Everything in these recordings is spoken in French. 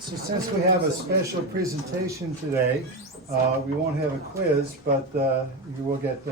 So since we have a special presentation today, we won't have a quiz, but you will get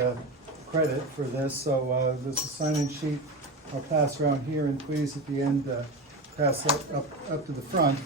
credit for this. So there's a sign-in sheet I'll pass around here, and please at the end pass that up to the front.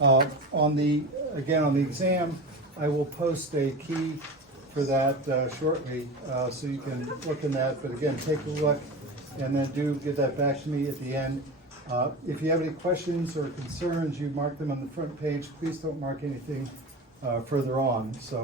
On the exam, I will post a key for that shortly, so you can look in that. But again, take a look, and then do give that back to me at the end. If you have any questions or concerns, you mark them on the front page. Please don't mark anything further on, so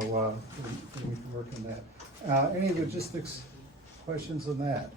we can work on that. Any logistics questions on that?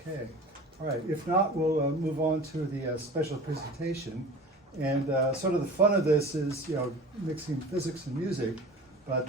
Okay, all right. If not, we'll move on to the special presentation. And sort of the fun of this is, mixing physics and music. But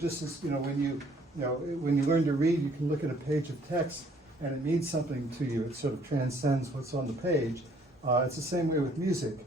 just as when you learn to read, you can look at a page of text and it means something to you. It sort of transcends what's on the page. It's the same way with music.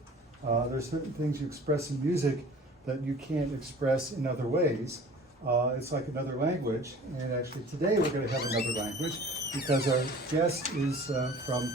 There are certain things you express in music that you can't express in other ways. It's like another language. And actually today we're going to have another language because our guest is from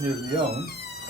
near Lyon.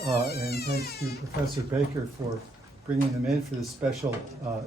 And thanks to Professor Baker for bringing them in for this special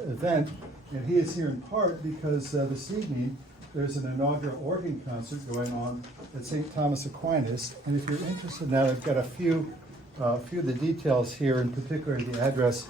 event. And he is here in part because this evening there's an inaugural organ concert going on at St. Thomas Aquinas. And if you're interested in that, I've got a few of the details here, in particular the address.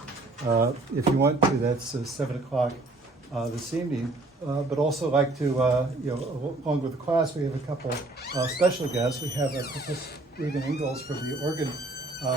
If you want to, that's 7 o'clock this evening. But also like to, along with the class, we have a couple special guests. We have Professor Stephen Ingalls from the organ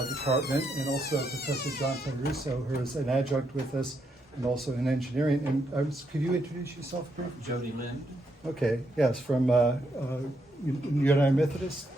department, and also Professor Jonathan Russo, who is an adjunct with us, and also in engineering. And could you introduce yourself, briefly? Jody Lind. Okay, yes, from United Methodist?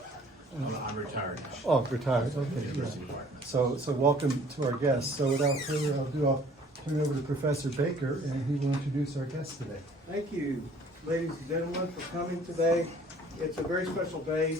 I'm retired. Oh, retired, okay. University Yeah. Department. So welcome to our guests. So without further ado, I'll turn it over to Professor Baker, and he will introduce our guest today. Thank you, ladies and gentlemen, for coming today. It's a very special day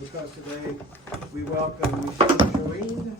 because today we welcome Michel Jurine,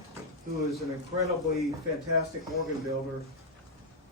who is an incredibly fantastic organ builder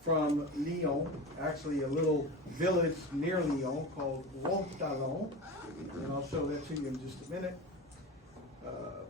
from Lyon, actually a little village near Lyon called Olness, and I'll show that to you in just a minute.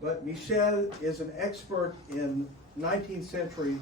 But Michel is an expert in 19th century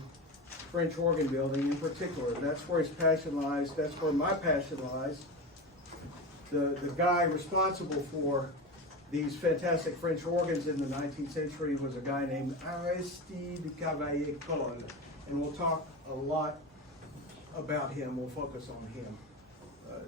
French organ building in particular. That's where his passion lies. That's where my passion lies. The guy responsible for these fantastic French organs in the 19th century was a guy named Aristide Cavaillé-Coll, and we'll talk a lot about him. We'll focus on him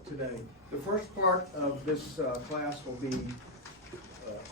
today. The first part of this class will be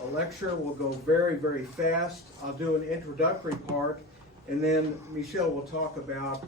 a lecture. We'll go very, very fast. I'll do an introductory part, and then Michel will talk about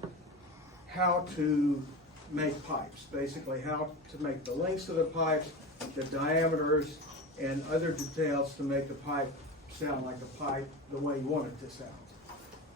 how to make pipes, basically how to make the lengths of the pipes, the diameters, and other details to make the pipe sound like a pipe the way you want it to sound.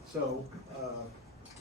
So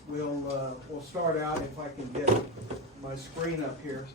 we'll start out, if I can get my screen up here.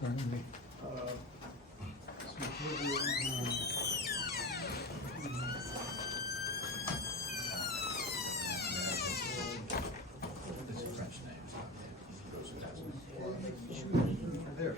There.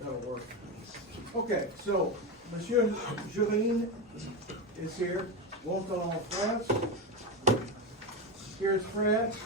That'll work. Okay, so Monsieur Jurine is here. Montalon, France. Here's France.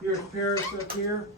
Here's Paris up here.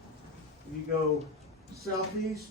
If you go southeast,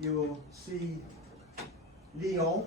you will see Lyon.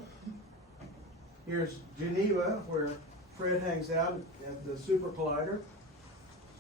Here's Geneva, where Fred hangs out at the Super Collider.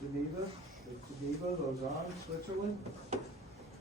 Geneva, Lausanne, Switzerland.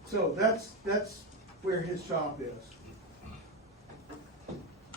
So that's where his shop is.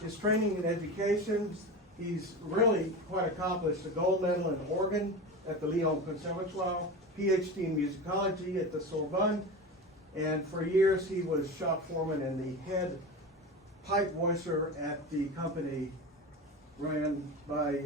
His training and education, he's really quite accomplished. A gold medal in organ at the Lyon Conservatoire, PhD in musicology at the Sorbonne, and for years he was shop foreman and the head pipe voicer at the company ran by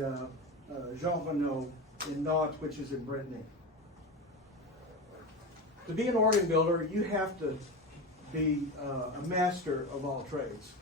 Jean Renaud in Nantes, which is in Brittany. To be an organ builder, you have to be a master of all trades.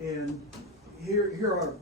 And here are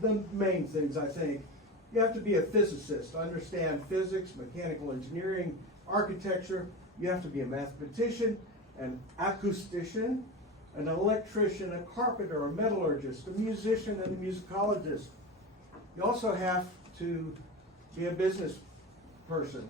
the main things, I think. You have to be a physicist, understand physics, mechanical engineering, architecture. You have to be a mathematician, an acoustician, an electrician, a carpenter, a metallurgist, a musician, and a musicologist. You also have to be a business person,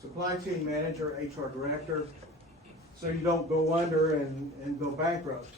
supply chain manager, HR director, so you don't go under and go bankrupt.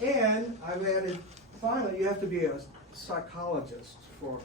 And I've added, finally, you have to be a psychologist for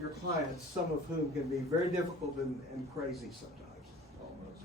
your clients, some of whom can be very difficult and crazy sometimes, almost.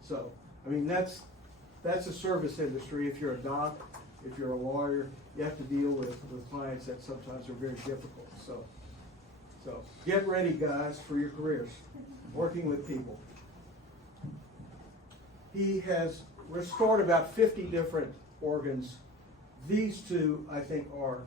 So, I mean, that's a service industry. If you're a doc, if you're a lawyer, you have to deal with clients that sometimes are very difficult. So get ready, guys, for your careers, working with people. He has restored about 50 different organs. These two, I think, are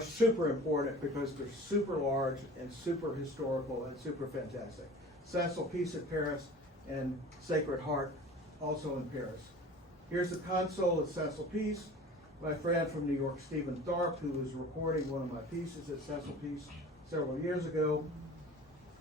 super important because they're super large and super historical and super fantastic. Saint-Sulpice at Paris and Sacred Heart also in Paris. Here's the console at Saint-Sulpice. My friend from New York, Stephen Tharp, who was recording one of my pieces at Saint-Sulpice several years ago.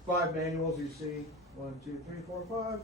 5 manuals you see, 1, 2, 3, 4, 5.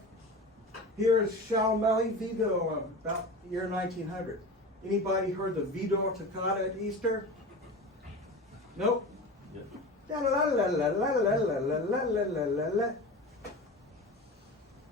Here is Charles-Marie Widor, about the year 1900. Anybody heard the Widor Toccata at Easter? Nope.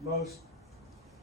Most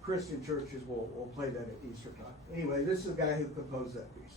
Christian churches will play that at Easter time. Anyway, this is the guy who composed that piece.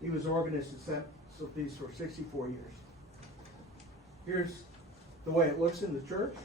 He was organist at Saint-Sulpice for 64 years. Here's the way it looks in the church.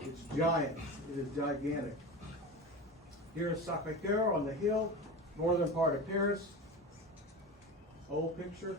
It's giant. It is gigantic. Here's Sacré-Cœur on the hill, northern part of Paris. Old picture.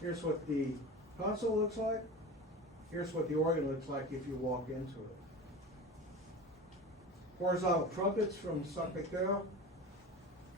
Here's what the console looks like. Here's what the organ looks like if you walk into it. Horizontal trumpets from Sacré-Cœur.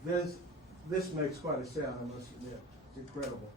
This makes quite a sound, I must admit. It's incredible.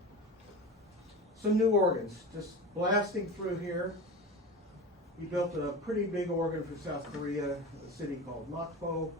Some new organs, just blasting through here. He built a pretty big organ for South Korea, a city called Mokpo.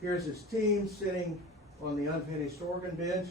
Here's his team sitting on the unfinished organ bench.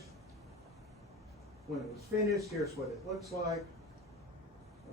When it was finished, here's what it looks like.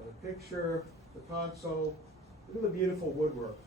The picture, the console. Look at the beautiful woodwork.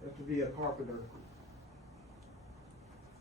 You have to be a carpenter.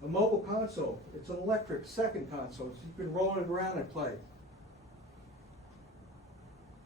A mobile console. It's an electric second console, so you can roll it around and play.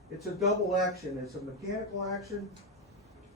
It's a double action. It's a mechanical action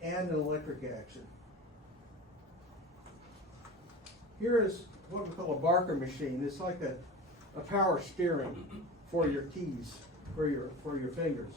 and an electric action. Here is what we call a Barker machine. It's like a power steering for your keys, for your fingers.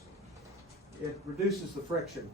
It reduces the friction.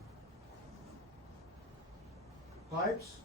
Pipes.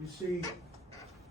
You see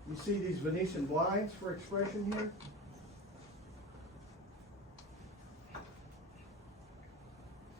these Venetian blinds for expression here?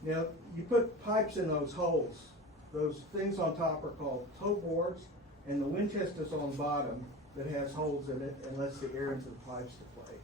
Now, you put pipes in those holes. Those things on top are called toe boards, and the Winchester's on the bottom that has holes in it and lets the air into the pipes to play.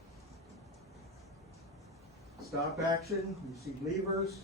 Stop action, you see levers.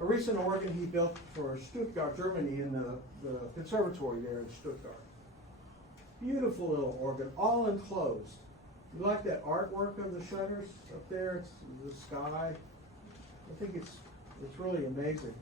A recent organ he built for Stuttgart, Germany, in the conservatory there in Stuttgart. Beautiful little organ, all enclosed. You like that artwork of the shutters up there? It's the sky. I think it's really amazing.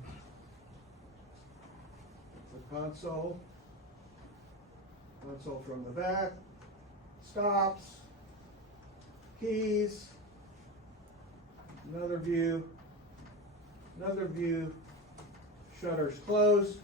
The console from the back, stops, keys, another view, shutters closed.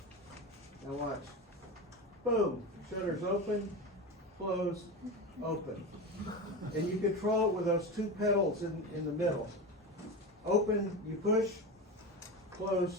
Now watch. Boom, shutters open, close, open. And you control it with those 2 pedals in the middle. Open, you push, close,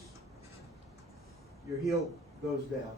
your heel goes down.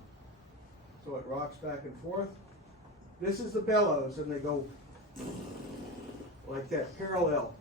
So it rocks back and forth. This is the bellows, and they go like that, parallel,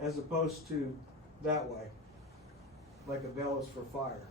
as opposed to that way, like a bellows for fire.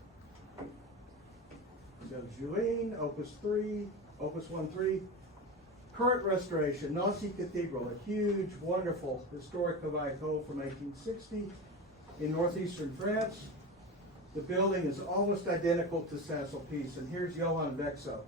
So Jurine, Opus 3, Opus 1-3. Current restoration, Nancy Cathedral, a huge, wonderful historic Cavaille from 1860 in northeastern France. The building is almost identical to Saint-Sulpice, and here's Johann Vexo,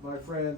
my friend.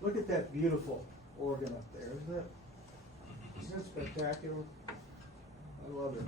Look at that beautiful organ up there, isn't it spectacular? I love it.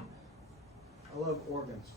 I love organs.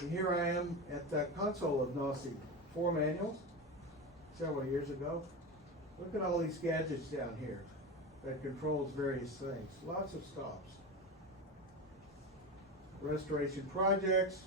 And here I am at the console of Nossi, 4 manuals, several years ago. Look at all these gadgets down here that controls various things. Lots of stops. Restoration projects,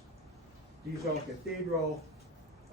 Dijon Cathedral,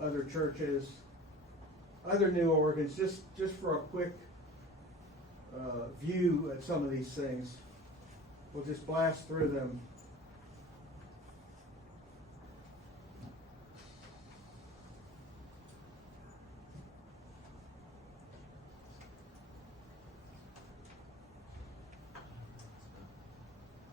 other churches, other new organs, just for a quick view at some of these things. We'll just blast through them.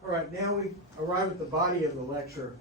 All right, now we arrive at the body of the lecture.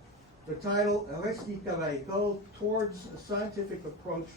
The title, Resti Cavaillot, Towards a Scientific Approach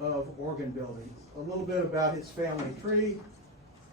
of Organ Building. A little bit about his family tree.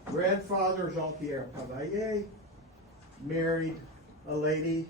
Grandfather, Jean-Pierre Cavaillé, married a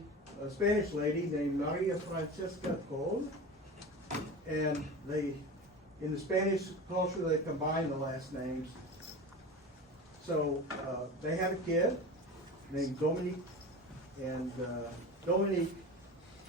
Spanish lady named Maria Francesca Cole. And in the Spanish culture, they combine the last names. So they had a kid named Dominique, and Dominique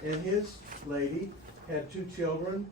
and his lady had 2 children,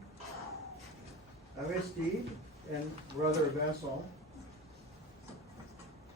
Aristide and brother Vincent.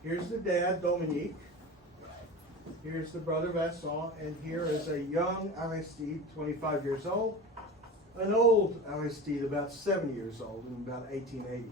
Here's the dad, Dominique. Here's the brother Vincent, and here is a young Aristide, 25 years old, an old Aristide, about 70 years old, in about 1880.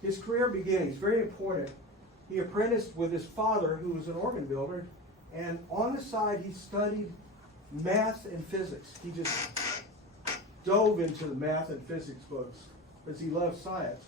His career beginnings, very important. He apprenticed with his father, who was an organ builder, and on the side he studied math and physics. He just dove into the math and physics books because he loved science.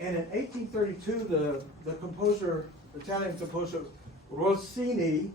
And in 1832, the composer, Italian composer Rossini,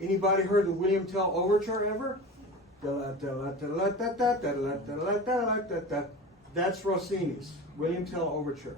anybody heard the William Tell Overture ever? That's Rossini's William Tell Overture.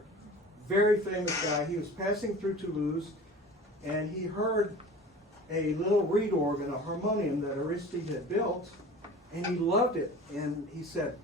Very famous guy. He was passing through Toulouse, and he heard a little reed organ, a harmonium that Aristide had built, and he loved it. And he said,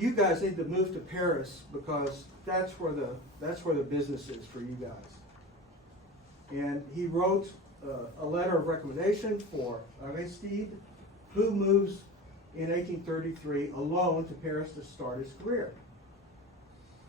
you guys need to move to Paris because that's where the business is for you guys. And he wrote a letter of recommendation for Aristide, who moves in 1833 alone to Paris to start his career.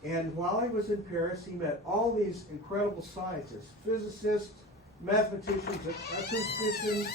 And while he was in Paris, he met all these incredible scientists, physicists, mathematicians, acousticians,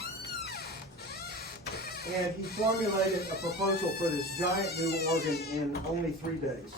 and he formulated a proposal for this giant new organ in only 3 days.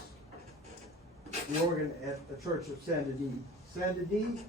The organ at the Church of Saint-Denis. Saint-Denis,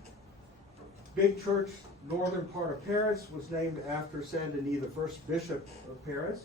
big church, northern part of Paris, was named after Saint-Denis, the first bishop of Paris.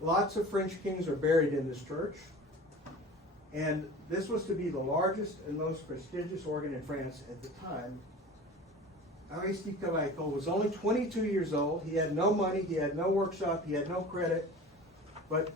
Lots of French kings are buried in this church. And this was to be the largest and most prestigious organ in France at the time. Aristide Cavaillot was only 22 years old. He had no money, he had no workshop, he had no credit, but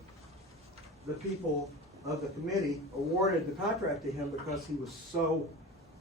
the people of the committee awarded the contract to him because he was so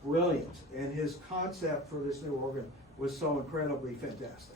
brilliant, and his concept for this new organ was so incredibly fantastic.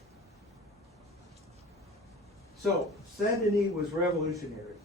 So, Saint-Denis was revolutionary,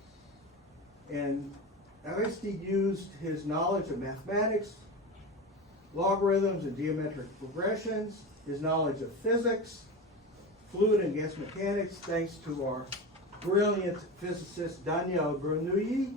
and Aristide used his knowledge of mathematics, logarithms and geometric progressions, his knowledge of physics, fluid and gas mechanics, thanks to our brilliant physicist Daniel Bernoulli,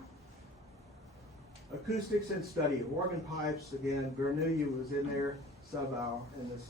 acoustics and study of organ pipes. Again, Bernoulli was in there, Savard, and this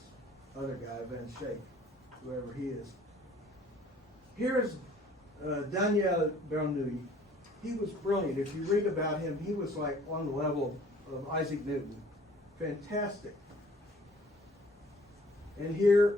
other guy, Van Schaik, whoever he is. Here is Daniel Bernoulli. He was brilliant. If you read about him, he was like on the level of Isaac Newton. Fantastic. And here,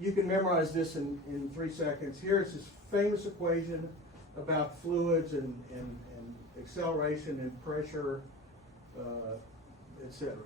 you can memorize this in 3 seconds. Here's his famous equation about fluids and acceleration and pressure, etc.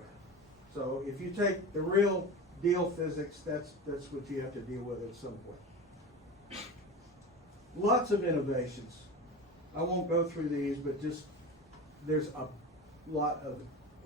So if you take the real deal physics, that's what you have to deal with at some point. Lots of innovations. I won't go through these, but just there's a lot of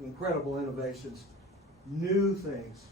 incredible innovations, new things.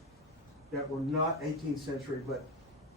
that were not 18th century, but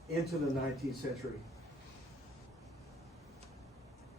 into the 19th century,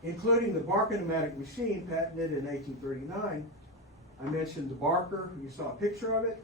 including the Barker-Pneumatic machine patented in 1839. I mentioned the Barker, you saw a picture of it.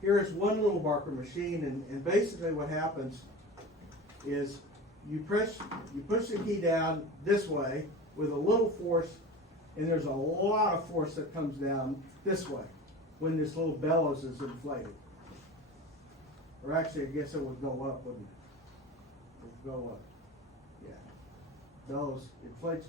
Here is one little Barker machine, and basically what happens is you push the key down this way with a little force, and there's a lot of force that comes down this way when this little bellows is inflated. Or actually, I guess it would go up, wouldn't it? It would go up. Yeah. Bellows inflates,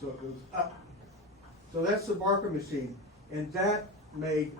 so it goes up. So that's the Barker machine, and that made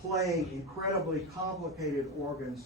playing incredibly complicated organs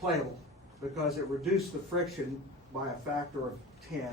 playable because it reduced the friction by a factor of 10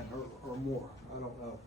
or more. I don't know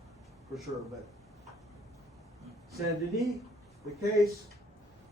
for sure, but Saint-Denis, the case,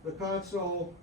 the console.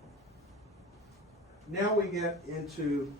Now we get into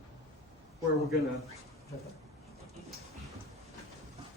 where we're gonna,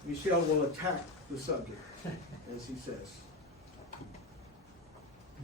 Michel will attack the subject, as he says.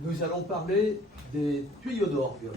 Nous allons parler des tuyaux d'orgue.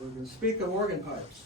We're going to speak of organ pipes.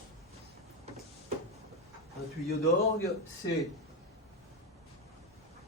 Un tuyau d'orgue, c'est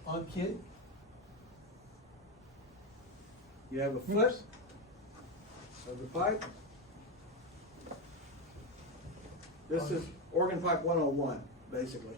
un pied, You have a foot of the pipe. This is organ pipe 101, basically.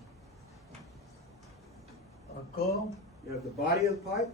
un corps You have the body of the pipe,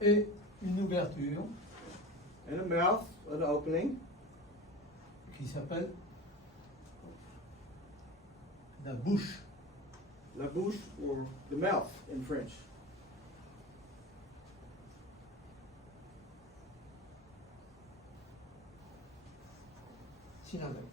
et une ouverture and a mouth, an opening, qui s'appelle la bouche. la bouche, or the mouth in French. Cylindrique.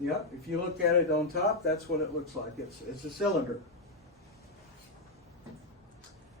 Yep, if you look at it on top, that's what it looks like. It's a cylinder.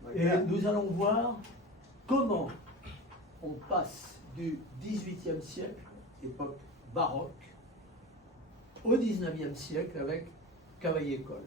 Like Et that. nous allons voir comment on passe du XVIIIe siècle, époque baroque, au XIXe siècle avec Cavaillé-Coll.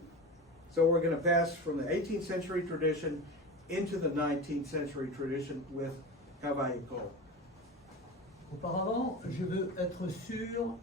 So we're going to pass from the 18th century tradition into the 19th century tradition with Cavaillé-Coll. Auparavant, je veux être sûr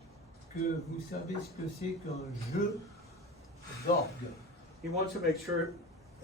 que vous savez ce que c'est qu'un jeu d'orgue. He wants to make sure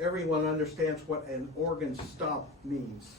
everyone understands what an organ stop means.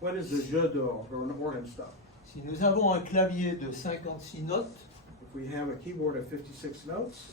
What is a jeu d'orgue or an organ stop? Si nous avons un clavier de 56 notes, If we have a keyboard of 56 notes,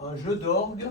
un jeu d'orgue,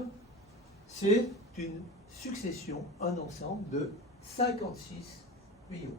c'est une succession, un ensemble de 56 tuyaux.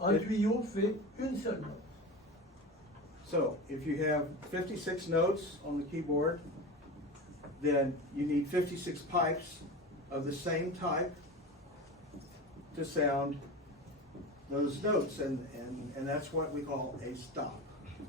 Un tuyau fait une seule note. so if you have 56 notes on the keyboard, then you need 56 pipes of the same type to sound those notes, and that's what we call a stop,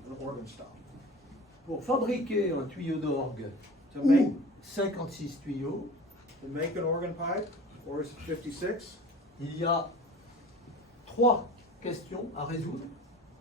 an organ stop. Pour fabriquer un tuyau d'orgue, To make, ou 56 tuyaux, to make an organ pipe, or is it 56? il y a 3 questions à résoudre.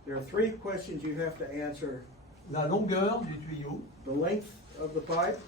There are 3 questions you have to answer: La longueur du tuyau, the length of the pipe,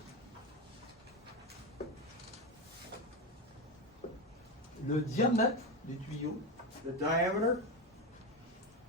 le diamètre du tuyau the diameter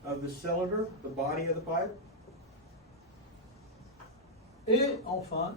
of the cylinder, the body of the pipe, et enfin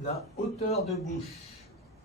la hauteur de bouche.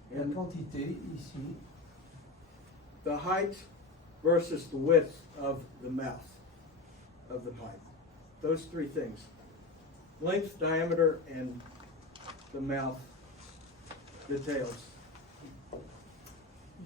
La and quantité ici, the height versus the width of the mouth of the pipe. Those 3 things: length, diameter, and the mouth details.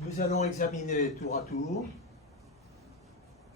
nous allons examiner tour à tour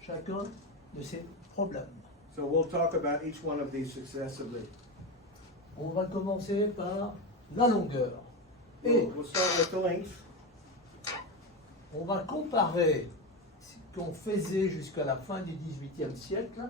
chacun de ces problèmes. So we'll talk about each one of these successively. On va commencer par la longueur. Et We'll start with the length. on va comparer ce qu'on faisait jusqu'à la fin du XVIIIe siècle.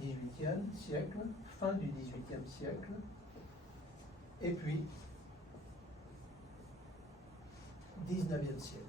XVIIIe siècle, fin du XVIIIe siècle, et puis XIXe siècle.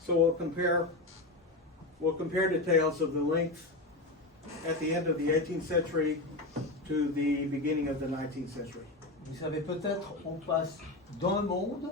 So we'll compare details of the length at the end of the 18th century to the beginning of the 19th century. Vous savez peut-être, on passe d'un monde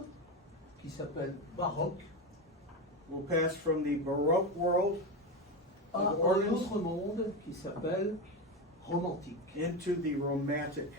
qui s'appelle baroque We'll pass from the Baroque world à of un organs autre monde qui s'appelle romantique. into the romantic.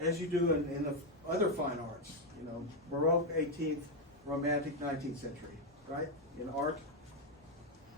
As you do in the other fine arts, you know, Baroque 18th, Romantic 19th century, right? In art.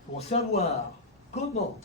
Pour savoir comment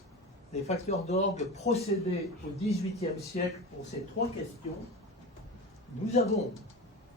les facteurs d'orgue procédaient au XVIIIe siècle pour ces trois questions, nous avons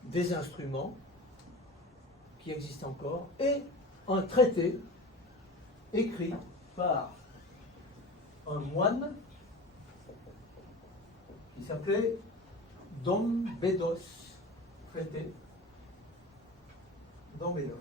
des instruments qui existent encore et un traité écrit par un moine qui s'appelait Dom Bédos, traité Dom Bédos.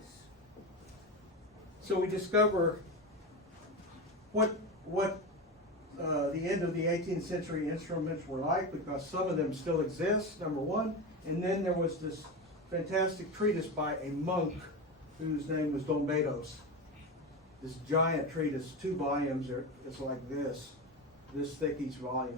So we discover what the end of the 18th century instruments were like, because some of them still exist, number one. And then there was this fantastic treatise by a monk whose name was Dom Bédos. This giant treatise, 2 volumes, it's like this thick each volume.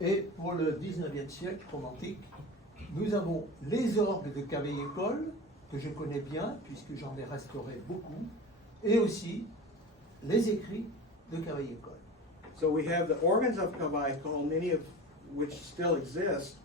Et pour le 19e siècle romantique, nous avons les orgues de Cavaillé-Coll, que je connais bien, puisque j'en ai restauré beaucoup, et aussi les écrits de Cavaillé-Coll. So we have the organs of Cavaillé-Coll, many of which still exist,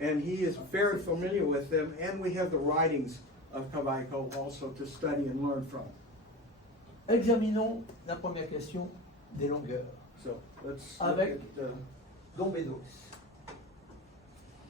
and he is very familiar with them, and we have the writings of Cavaillé-Coll also to study and learn from. Examinons la première question des longueurs. So let's look Avec at, Dom Bédos.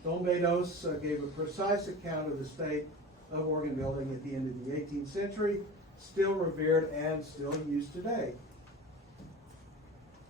Dom Bédos gave a precise account of the state of organ building at the end of the 18th century, still revered and still used today.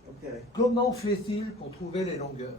Okay, Comment fait-il pour trouver les longueurs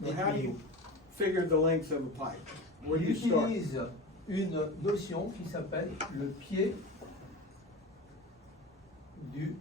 so des how do tuyaux? you figure the length of a pipe? Where do Il you start? utilise une notion qui s'appelle le pied du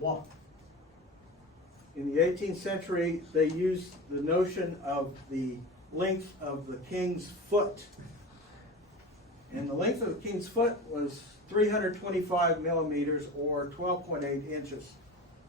roi. In the 18th century, they used the notion of the length of the king's foot. And the length of the king's foot was 325 millimeters or 12.8 inches.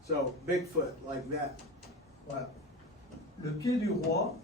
So big foot like that. Voilà. Le pied du roi,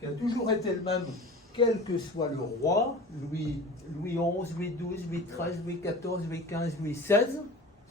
qui a toujours été le même, quel que soit le roi, Louis XI, Louis XII, Louis XIII, Louis XIV, Louis XV, Louis XVI,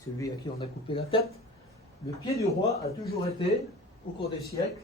celui à qui on a coupé la tête, le pied du roi a toujours été, au cours des siècles,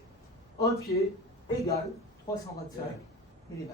un pied égal 325 mm.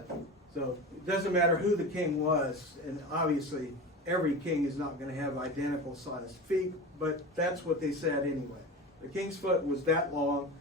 So it doesn't matter who the king was, and obviously every king is not going to have identical sized feet, but that's what they said anyway. The king's foot was that long,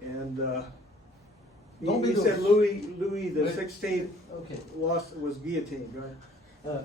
and he said Louis the Oui. 16th Ok. was guillotined, right?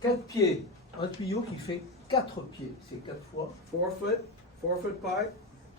4 pieds, un tuyau qui fait 4 pieds, c'est 4 fois 4 foot pipe.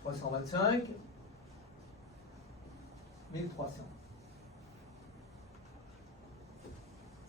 325, 1300.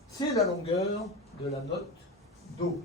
C'est la longueur de la note Do.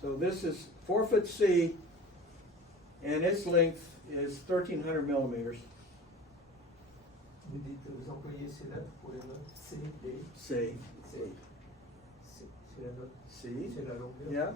So this is 4 foot C, and its length is 1300 millimeters. Vous dites, vous employez ces lettres pour les notes C, D, C. C. C'est la note C. c'est la longueur. Yeah.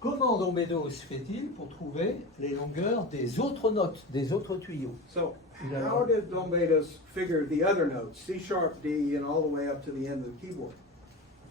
Comment Dom Bédos fait-il pour trouver les longueurs des autres notes, des autres tuyaux? So Yeah. how did Dom Bédos figure the other notes, C sharp, D, and all the way up to the end of the keyboard?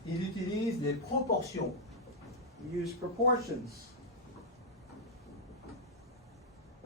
Il utilise les proportions. He used proportions.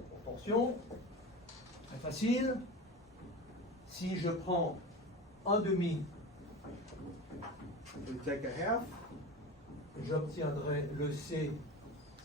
Proportions, très facile. Si je prends un demi, We take a half. j'obtiendrai le C,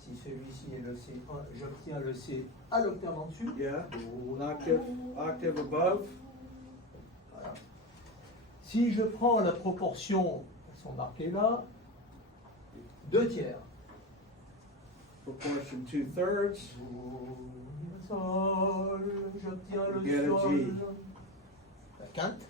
si celui-ci est le C1, j'obtiens le C à l'octave en dessus. Yeah. Octave above. Voilà. Si je prends la proportion, elles sont marquées là, 2 tiers. Proportion 2/3. Sol, j'obtiens le Get a sol. G. La quinte,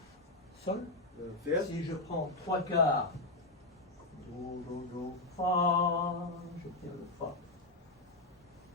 sol. The fifth. Si je prends 3 quarts, do, do, do, fa, j'obtiens le fa.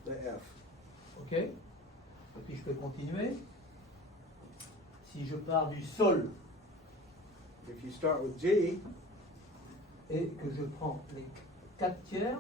The F. Ok? Et puis je peux continuer. Si je pars du sol If you start with G, et que je prends les 4 tiers,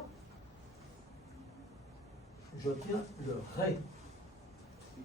j'obtiens le ré.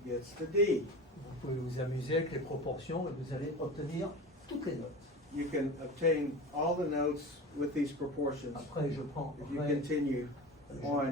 he gets the D. Vous pouvez vous amuser avec les proportions et vous allez obtenir toutes les notes. You can obtain all the notes with these proportions. Après, je prends If you Ré, continue je on, prends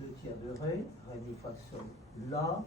2 tiers de Ré, Ré, Mi, Fa, Sol, La,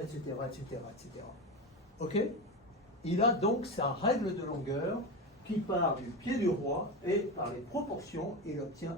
etc., etc., etc. Ok? Il a donc sa règle de longueur qui part du pied du roi et par les proportions, il obtient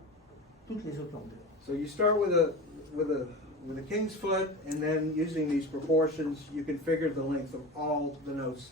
toutes les autres longueurs. so you start with a king's foot, and then using these proportions, you can figure the length of all the notes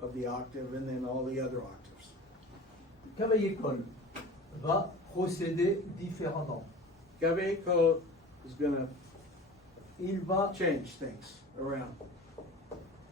of the octave and then all the other octaves. Cavaillé-Coll va procéder différemment. Cavaillé-Coll is going to Il va change things around.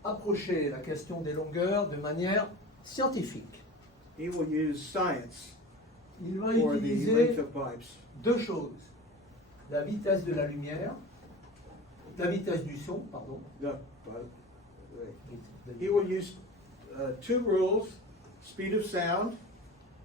approcher la question des longueurs de manière scientifique. He will use science Il va for the utiliser length of pipes. deux choses. La vitesse de la lumière, la vitesse du son, pardon. He will use two rules: speed of sound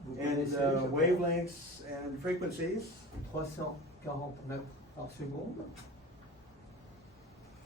Vous and connaissez, je pense, wavelengths and frequencies. 340 mètres par seconde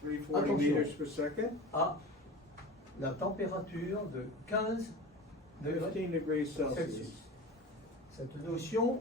340 Attention. meters per second, à la température de 15 degrés 15 degrees Celsius. Celsius. Cette notion,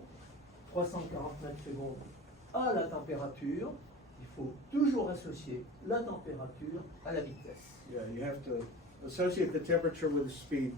340 mètres secondes à la température, il faut toujours associer la température à la vitesse. Yeah, you have to associate the temperature with the speed,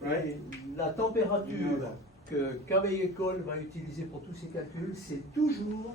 right? Et la You know température that. que Cavaillé-Coll va utiliser pour tous ses calculs, c'est toujours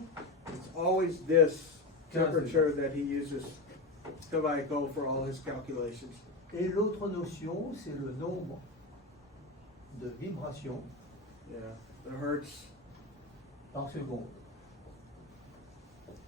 It's always this 15 temperature that he uses Cavaillé-Coll for all his calculations. Et l'autre notion, c'est le nombre de vibrations Yeah, the hertz, par seconde.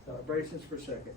vibrations per second.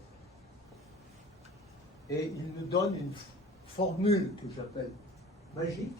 Et il nous donne une formule que j'appelle magique.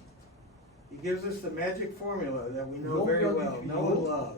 He gives us the magic formula that we know very Longueur well, du know tuyau. and love.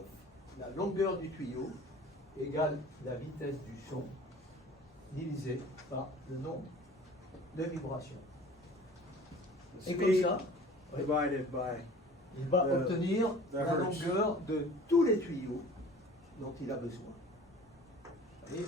La longueur du tuyau égale la vitesse du son divisé par le nombre de vibrations. The Et comme speed ça, oui, divided by. il va the obtenir la hertz. longueur de tous les tuyaux dont il a besoin. Vous voyez,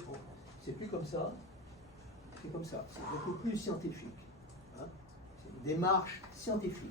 c'est plus comme ça, c'est comme ça. C'est beaucoup plus scientifique. Hein. C'est une démarche scientifique.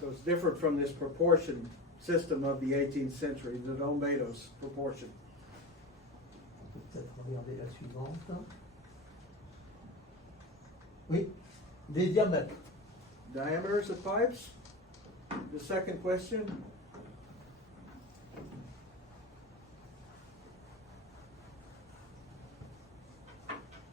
So it's different from this proportion system of the 18th century, the Dombedos proportion. On peut peut-être regarder la suivante. Oui, des diamètres. Diameters of pipes. The second question.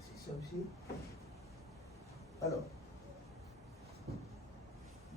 C'est ça aussi. Alors,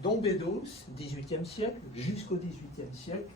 Dom Bédos, 18e siècle, jusqu'au 18e siècle,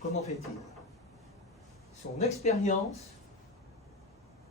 comment fait-il? Son expérience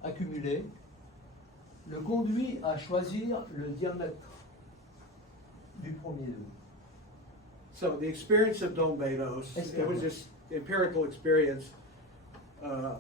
accumulée le conduit à choisir le diamètre du premier loup. So the experience of Dombedos, it was just empirical experience,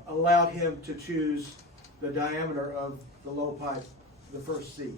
allowed him to choose the diameter of the low pipe, the first C.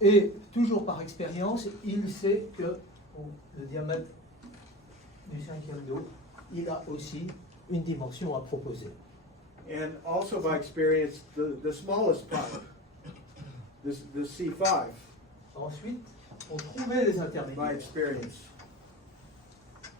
Et toujours par expérience, il sait que le diamètre du cinquième dos, il a aussi une dimension à proposer. And also by experience, the smallest pipe, the C5, Ensuite, on trouvait les by intermédiaires. experience.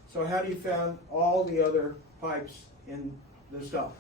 So how do you found all the other pipes in the stuff?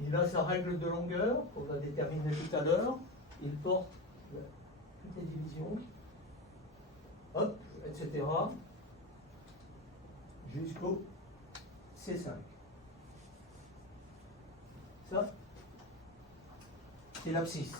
Il a sa règle de longueur, on l'a déterminé tout à l'heure. Il porte toutes les divisions, hop, etc. jusqu'au C5. Ça, c'est l'abscisse.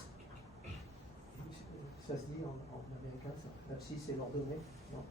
Ça se dit en américain, ça. L'abscisse, c'est l'ordonnée. Non,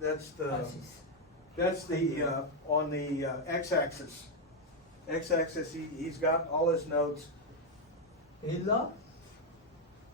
That's the abscisse. on the x-axis. X-axis, he's got all his notes, Et là,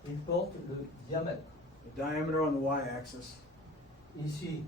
il porte le diamètre. the diameter on the y-axis. Ici,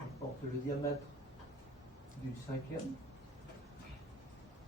On porte le diamètre du cinquième.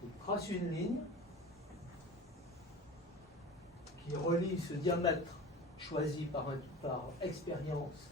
Il trace une ligne qui relie ce diamètre choisi par expérience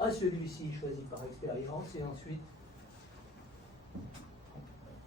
à celui-ci choisi par expérience, et ensuite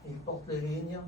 il porte les lignes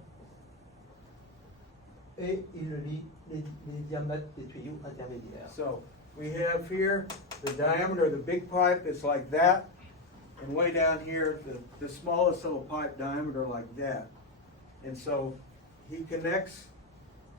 et il lie les diamètres des tuyaux intermédiaires. So we have here the diameter of the big pipe is like that, and way down here, the smallest little pipe diameter like that. And so he connects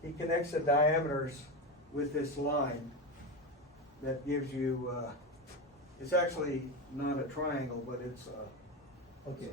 the diameters with this line that gives you, it's actually not a triangle, but it's a, Ok.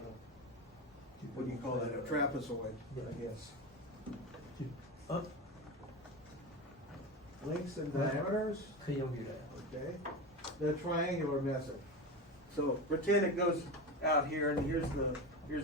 what do you call that, a trapezoid, I guess. Hop, Lengths and diameters, triangulaire. okay, the triangular method. So pretend it goes out here, and here's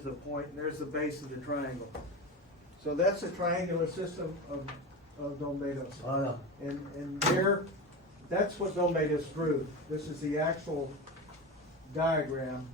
the point, and there's the base of the triangle. So that's the triangular system of Don Bedos. Voilà. And there, that's what Don Bedos drew. This is the actual diagram.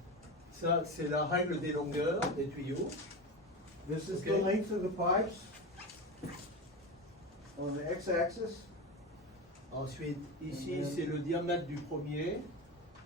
Ça, c'est la règle des longueurs des tuyaux. This is Okay. the length of the pipes on the x-axis, Ensuite, ici, c'est le diamètre du premier,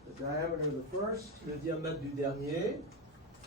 the diameter of the first, le diamètre du dernier.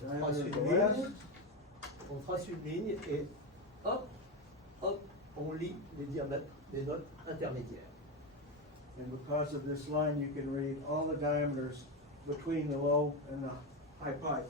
On trace diameter of une the last. ligne, on trace une ligne et hop, hop, on lit les diamètres des notes intermédiaires. And because of this line, you can read all the diameters between the low and the high pipe.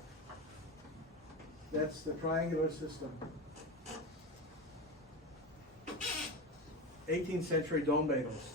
That's the triangular system. 18th century Don Bedos.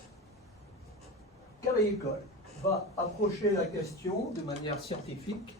Cavaillé-Coll va approcher la question de manière scientifique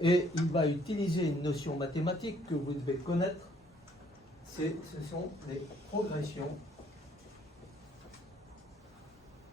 et il va utiliser une notion mathématique que vous devez connaître. Ce sont les progressions.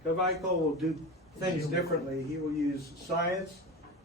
Cavaillé will do things differently. He will use science,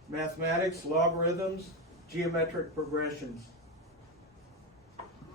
mathematics, logarithms, geometric progressions.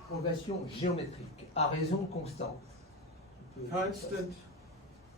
Progression géométrique à raison constante. Constant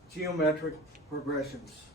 geometric progressions.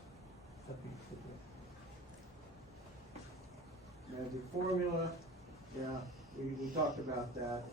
Magic formula, yeah, we talked about that.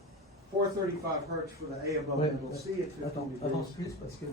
435 hertz for the A above Ouais, middle C at 50 attends, degrees. avance plus parce que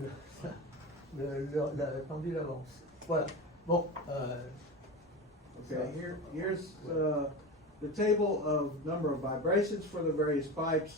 la pendule avance. Voilà. Bon. Okay, here's the table of number of vibrations for the various pipes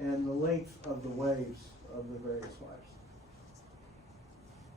and the length of the waves of the various pipes.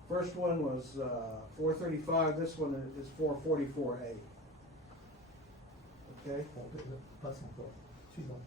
First one was 435, this one is 444A. Okay? Bon, passe encore. Suivant.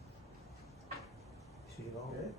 Suivant. Okay.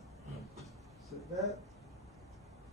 So that,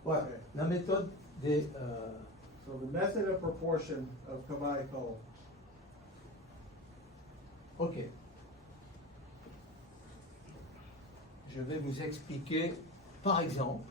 Voilà. Okay. La méthode des. so the method of proportion of Cavaillé-Coll. Ok. Je vais vous expliquer, par exemple,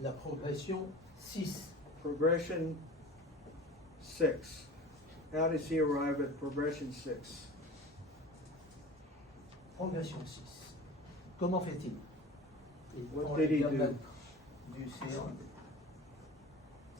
la progression 6. Progression 6. How does he arrive at progression 6? Progression 6. Comment fait-il? Il What prend did le he do? diamètre du C1.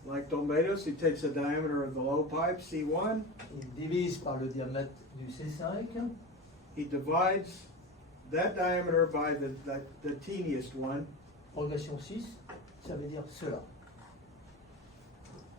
Like Don Bedos, he takes the diameter of the low pipe, C1, Il divise par le diamètre du C5. he divides that diameter by the teeniest one. Progression 6, ça veut dire cela.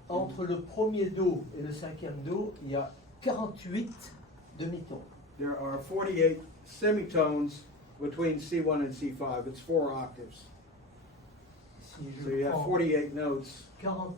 Entre le premier Do et le cinquième Do, il y a 48 demi-tons. There are 48 semitones between C1 and C5. It's 4 octaves. Si So you je have prends 48 notes. 40,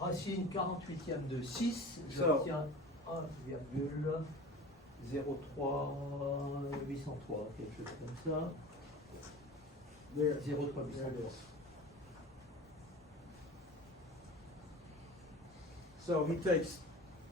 racine 48e de 6, So- j'obtiens 1,03803, quelque chose comme ça. There, 0,3 there it is. So he takes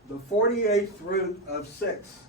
the 48th root of 6.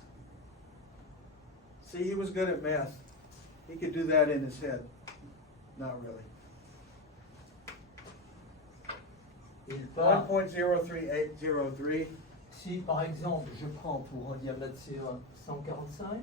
See, he was good at math. He could do that in his head. Not really. Il part. 1.03803. Si par exemple je prends pour un diamètre C1 145,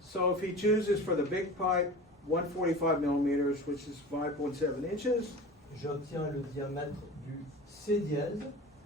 So if he chooses for the big pipe, 145 millimeters, which is 5.7 inches, j'obtiens le diamètre du C dièse,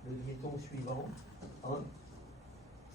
le demi-ton suivant, 1,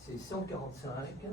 c'est 145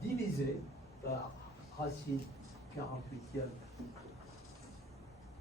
divisé par racine 48e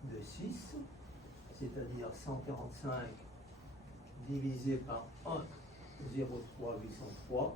de 6, c'est-à-dire 145 divisé par 1,03,803.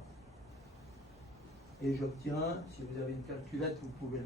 Et j'obtiens, si vous avez une calculette, vous pouvez le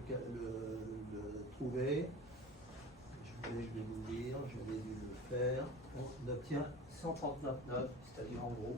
trouver. Je vais vous dire, je vais dû le faire. On obtient 139,9, c'est-à-dire en gros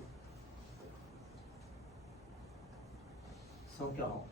140,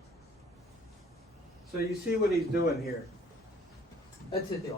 So you see what he's doing here. etc.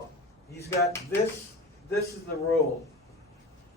He's got this is the rule.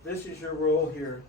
This is your rule here.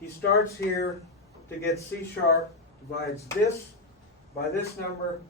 He starts here to get C sharp, divides this by this number,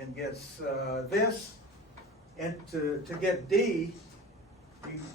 and gets this. And to get D,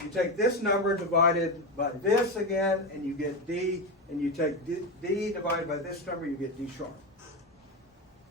you take this number divided by this again, and you get D, and you take D divided by this number, you get D sharp.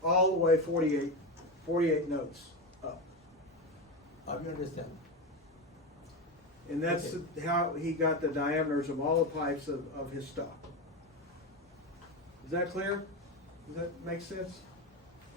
All the way 48 notes up. I understand. And that's Okay. how he got the diameters of all the pipes of his stock. Is that clear? Does that make sense?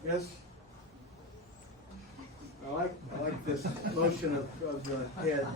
Yes? I like this motion of the head.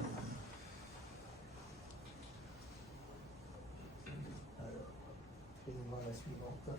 Alors, faisons voir la suivante.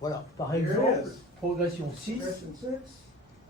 Voilà, par Here it exemple, is. progression 6. Question 6.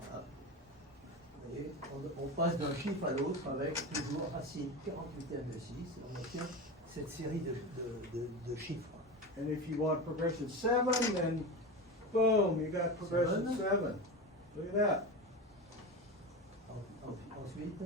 Voilà. Et on passe d'un chiffre à l'autre avec toujours racine 48e de 6. On obtient cette série de chiffres. And if you want progression 7, then boom, you got progression 7. Look at that. Ensuite,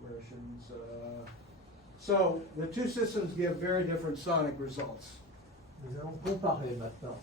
Progressions. So the two systems give very different sonic results. nous allons comparer maintenant.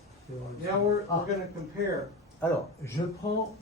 Now we're going to compare. Alors, je prends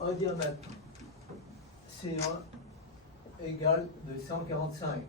un diamètre C1 égal de 145.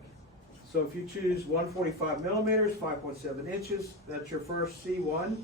So if you choose 145 millimeters, 5.7 inches, that's your first C1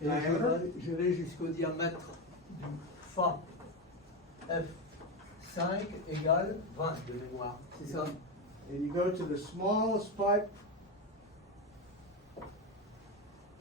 Et diameter. je vais jusqu'au diamètre du Fa F5 égale 20 de mémoire. C'est ça? And you go to the smallest pipe,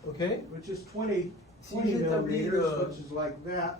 Ok? which is 20 Si 20 j'établis millimeters, le- which is like that.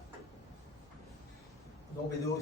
Dans Bédos,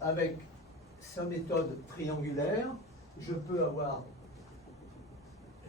avec sa méthode triangulaire, je peux avoir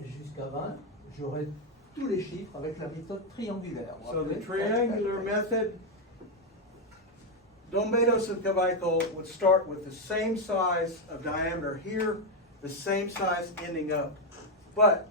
jusqu'à 20, j'aurai tous les chiffres avec la méthode triangulaire. On va So the appeler triangular method, Dombedos and Cavaco would start with the same size of diameter here, the same size ending up. But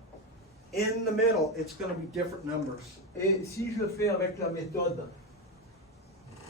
in the middle, it's going to be different numbers. Et si je fais avec la méthode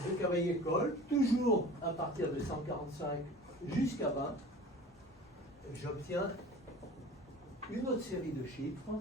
de Cavaillé-Coll, toujours à partir de 145 jusqu'à 20, j'obtiens une autre série de chiffres.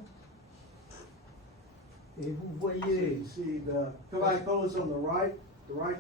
Et vous voyez, See, the Cavaco is on the right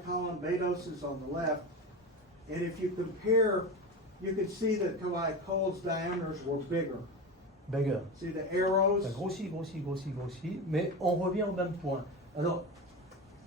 column, Bedos is on the left. And if you compare, you can see that Cavaco's diameters were bigger. Bagger, See the arrows? ça grossit, grossit, mais on revient au même point. Alors,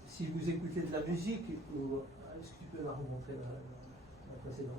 si vous écoutez de la musique, est-ce que tu peux la remontrer la précédente?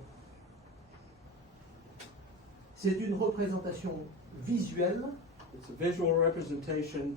C'est une représentation visuelle It's a visual representation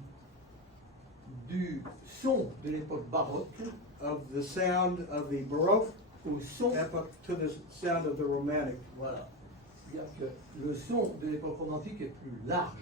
du son de l'époque baroque of the sound of the Baroque au son, epoch to the sound of the Romantic. voilà. C'est-à-dire que le son de l'époque romantique est plus large.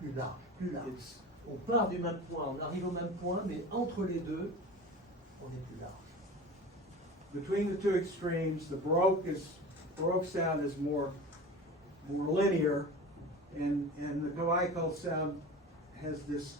Plus large, plus large. It's On part du même point, on arrive au même point, mais entre les deux, on est plus large. between the two extremes. The Baroque sound is more linear, and the Cavaco sound has this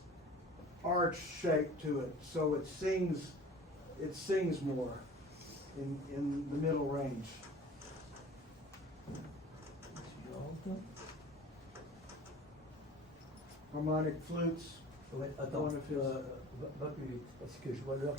arch shape to it, so it sings more in the middle range. Suivante. Harmonic flutes. Ouais, attends, One of his- va plus vite, parce que je vois l'heure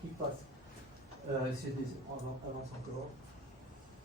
qui passe. Avance encore.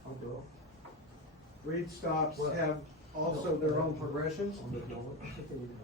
Encore. Reed stops Voilà. have also their own progressions. C'était les deux.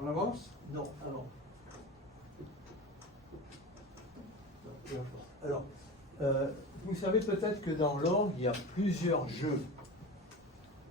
On avance? Non, avant. peu importe. Alors, vous savez peut-être que dans l'orgue, il y a plusieurs jeux.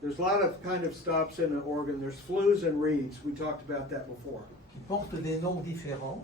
There's a lot of kind of stops in the organ. There's flues and reeds. We talked about that before. Qui portent des noms différents.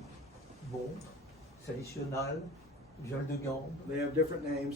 Montre, salitionnale, viol de gambe, They have different names.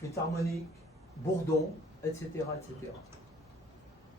flûte harmonique, bourdon, etc., etc.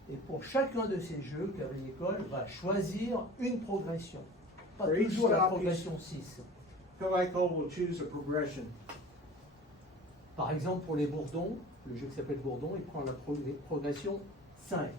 Et pour chacun de ces jeux, Cavalier-École va choisir une progression. Pas For each toujours la stop, progression 6. Cavaille will choose a progression. Par exemple, pour les bourdons, le jeu qui s'appelle Bourdon, il prend la progression 5.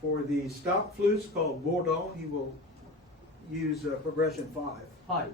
For the stop flutes called Bourdon, he will use progression 5. 5.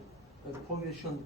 Progression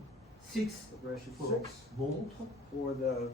6 Progression pour 6 montre, for the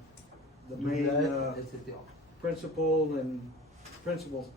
main doublette, etc. principal and principal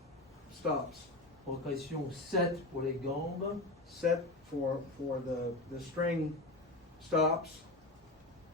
stops. Progression 7 pour les gambes, Set for the string stops.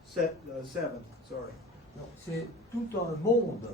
Set 7. Sorry. donc c'est tout un monde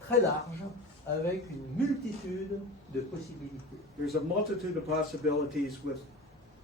très large avec une multitude de possibilités. There's a multitude of possibilities with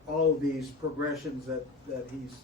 all of these progressions that he's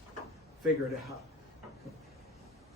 figured out.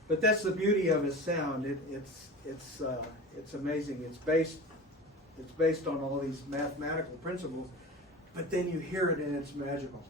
But that's the beauty of his sound. It's amazing. It's based on all these mathematical principles, but then you hear it and it's magical.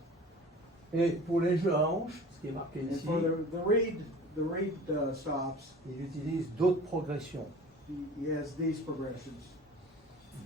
Et pour les jeux à hanches, ce qui est marqué And ici, for the reed stops, il utilise d'autres progressions. he has these progressions.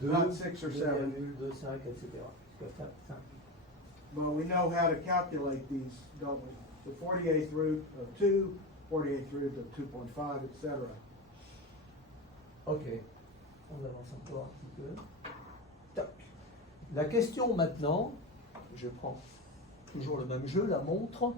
2, Not 6 or 7. 2, 5, etc. Jusqu'à 5. But we know how to calculate these, don't we? The 48th root of 2, 48th root of 2.5, etc. Ok, on avance encore un petit peu. Tac. La question maintenant, je prends toujours le même jeu, la montre.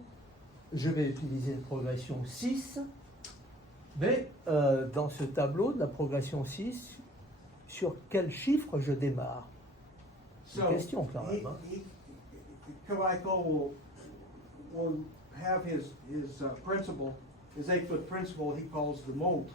Je vais utiliser une progression 6, mais dans ce tableau de la progression 6, sur quel chiffre je démarre? C'est une question quand même. Hein. Cavaille will have his principle, his 8-foot principle he calls the molt.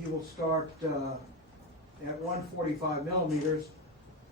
He will start at 145 millimeters,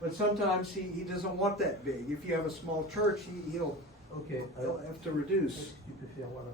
but sometimes he doesn't want that big. If you have a small church, he'll Ok, have to reduce. tu peux faire voilà,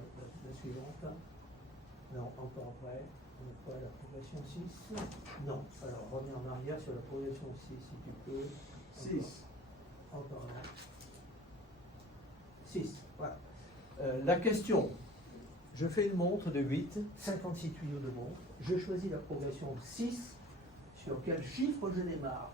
la suivante. Hein. Non, encore après. On est quoi, la progression 6? Non, alors reviens en arrière sur la progression 6 si tu peux. 6. Encore là. 6, voilà. La question, je fais une montre de 8, 56 tuyaux de montre, je choisis la progression 6, sur quel chiffre je démarre?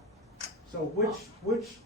So which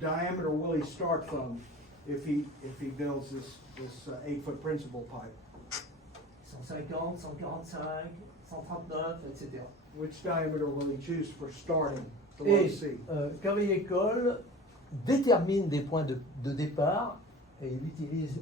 diameter will he start from if he builds this 8-foot principal pipe? 150, 145, 139, etc. Which diameter will he choose for starting the low Et C? Cavaille-École détermine des points de départ et il utilise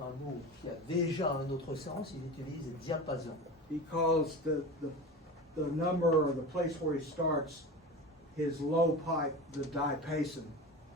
un mot qui a déjà un autre sens, il utilise diapason. He calls the number or the place where he starts his low pipe the diapason,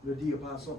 le diapason.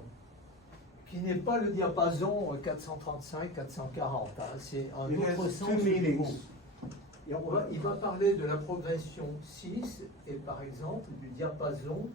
Qui n'est pas le diapason 435, 440, hein, c'est un It autre has sens two du meanings. mot. Et il va parler de la progression 6 et par exemple du diapason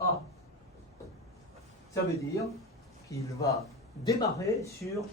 A. Ça veut dire qu'il va démarrer sur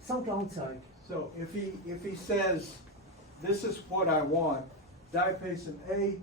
145. So if he says, this is what I want, diapason A,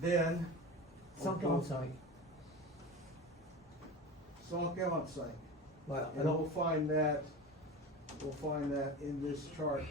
then 145. 145. Voilà. And Alors, we'll find that in this chart.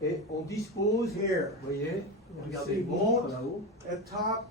et on dispose, Here. vous voyez, You regardez see le montre molt là-haut. at top,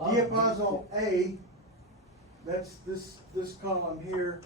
Ah, diapason A, that's this column here.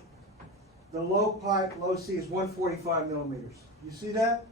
The low pipe, low C is 145 millimeters. You see that?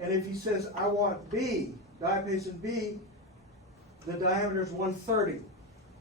And if he says, I want B, diapason B, the diameter is 130.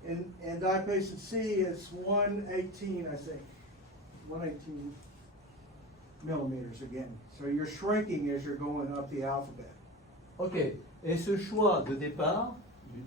And diapason C is 118, I think. 118 millimeters again. So you're shrinking as you're going up the alphabet. Ok. Et ce choix de départ,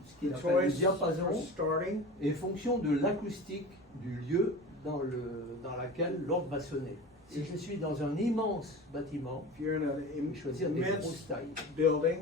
ce qu'il The appelle le choice diapason, for starting est fonction de l'acoustique du lieu dans laquelle l'orgue va sonner. Si je suis dans un immense bâtiment, if you're in je an vais choisir des immense grosses tailles. building,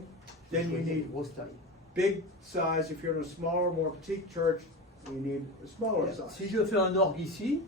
Je vais then you choisir des need grosses tailles. big size. If you're in a smaller, more petite church, you need a smaller Si size. je fais un orgue ici,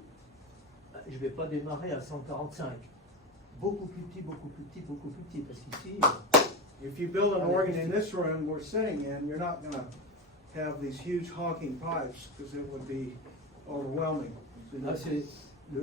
je ne vais pas démarrer à 145. Beaucoup plus petit, beaucoup plus petit, beaucoup plus petit. Parce qu'ici, If you build an organ in this room we're sitting in, you're not gonna have these huge honking pipes, because it would be overwhelming. là,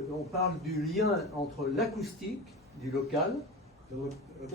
on parle du lien entre l'acoustique du local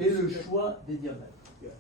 et le choix des diamètres. Yeah.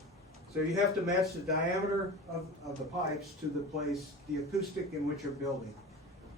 So you have to match the diameter of the pipes to the place, the acoustic in which you're building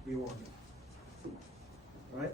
the organ. Right?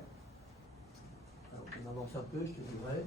Alors, on avance un peu, je te dirais.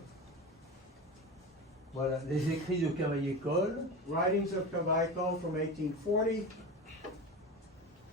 Voilà, les écrits de Cavaillé-Coll. Writings of Cavaillé from 1840,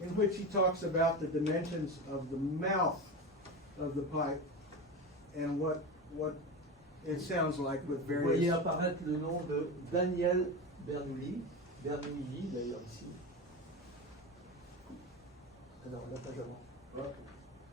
in which he talks about the dimensions of the mouth of the pipe and what it sounds like with Vous voyez various. apparaître le nom de Daniel Bernoulli d'ailleurs ici. Alors, la page avant. Okay,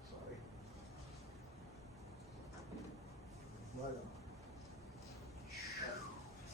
sorry. Voilà.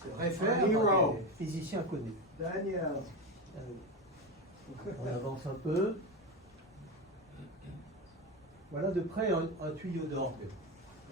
Se réfère Hero. à des physiciens connus. Daniel. On avance un peu. Voilà de près un tuyau d'orgue.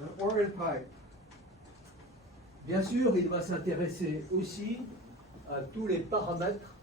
An organ pipe. Bien sûr, il va s'intéresser aussi à tous les paramètres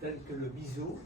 tels que le biseau.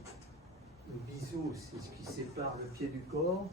Le biseau, c'est ce qui sépare le pied du corps.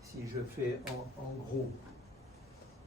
Si je fais en gros,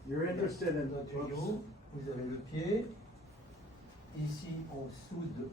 You're interested in un tuyau, vous avez le pied. Ici, on soude.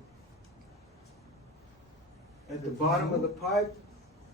at the bottom of the pipe,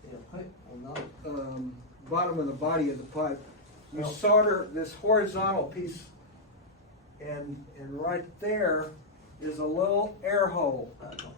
Et après, on a bottom of the body of the pipe. You Oh. solder this horizontal piece, and right there is a little air hole. Attends.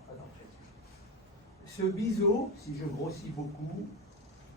Ce biseau, si je grossis beaucoup,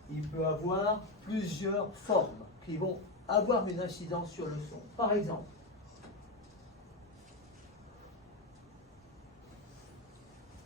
il peut avoir plusieurs formes qui vont avoir une incidence sur le son. Par exemple,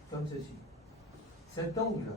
comme ceci. Cet angle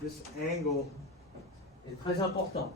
This angle est très important.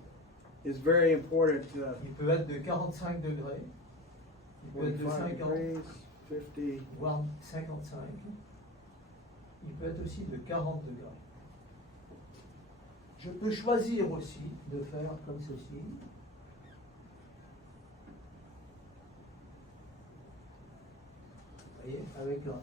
is very important. Il peut être de 45 degrés, il peut être de 45 50, degrees, 50. voire 55. Il peut être aussi de 40 degrés. Je peux choisir aussi de faire comme ceci. Vous voyez, avec un.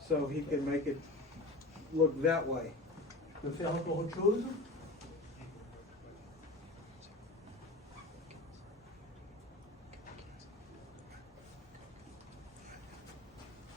So he can make it look that way. Je peux faire encore autre chose.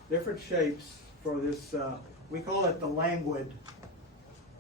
Different shapes for this, we call it the languid,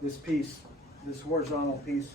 this piece, this horizontal piece.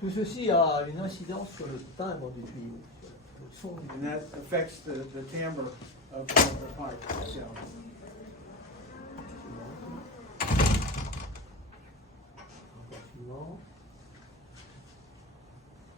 Tout ceci a une incidence sur le timbre du tuyau, sur le son du And tuyau. that affects the timbre of the pipe itself. Encore suivant.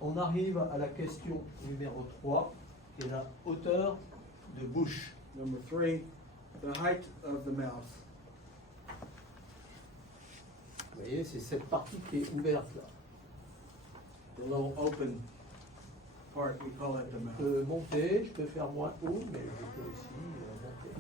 On arrive à la question numéro 3, qui est la hauteur de bouche. Number 3, the height of the mouth. Vous voyez, c'est cette partie qui est ouverte là. The little open part, we call it the Je mouth. peux monter, je peux faire moins haut, mais je peux aussi monter.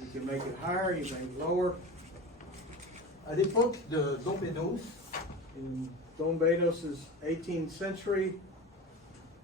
You can make it higher, you make it lower. À l'époque de Dom Bédos, In Don Bedos's 18th century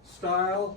style,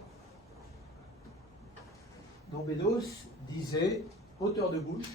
Dom Bédos disait hauteur de bouche,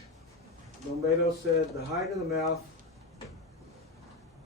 Don Bedos said the height of the mouth,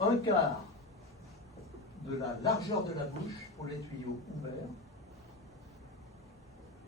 un quart de la largeur de la bouche pour les tuyaux ouverts,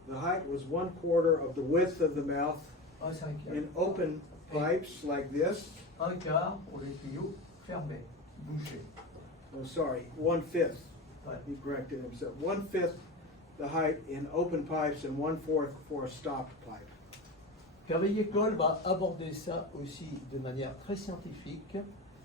the height was 1/4 of the width of the mouth un cinquième. in open pipes like this. Un quart pour les tuyaux fermés, bouchés. Oh, sorry, 1/5. Ouais. He corrected himself. 1/5 the height in open pipes and 1/4 for a stopped pipe. Cavaillé-Coll va aborder ça aussi de manière très scientifique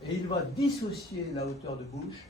et il va dissocier la hauteur de bouche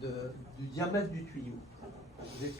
du diamètre du tuyau.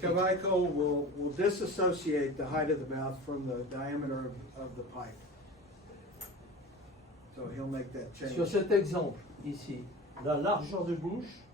Cavaillé will disassociate the height of the mouth from the diameter of the pipe. So he'll make that change. Sur cet exemple ici, la largeur de bouche,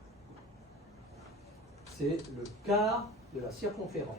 c'est le quart de la circonférence.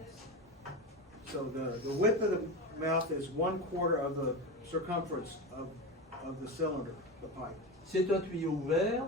So the width of the mouth is 1/4 of the circumference of the cylinder, the pipe. C'est un tuyau ouvert.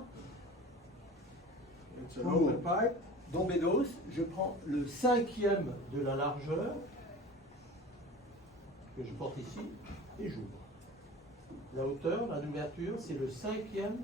It's an open pipe. Don Bédos, je prends le 5e de la largeur que je porte ici et j'ouvre. La hauteur, l'ouverture, c'est le 5e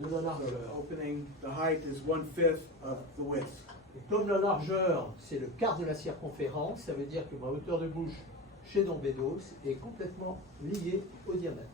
de la So largeur. opening, the height is 1/5 of the width. Et comme la largeur, c'est le quart de la circonférence, ça veut dire que ma hauteur de bouche chez Don Bédos est complètement liée au diamètre.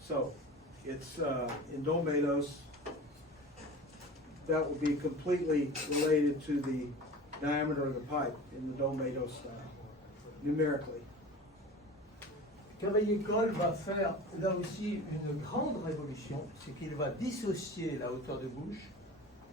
So it's in Dolmedos, that will be completely related to the diameter of the pipe in the Dolmedos style, numerically. Cavaillé-Coll va faire là aussi une grande révolution, c'est qu'il va dissocier la hauteur de bouche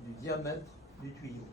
du diamètre du tuyau.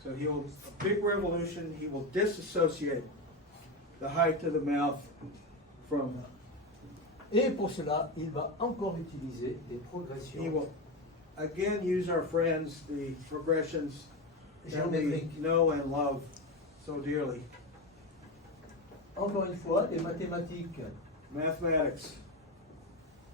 So he will, a big revolution, he will disassociate the height of the mouth from, Et pour cela, il va encore utiliser des progressions he will again use our friends, the progressions that we géométriques. know and love so dearly. Encore une fois, des mathématiques Mathematics.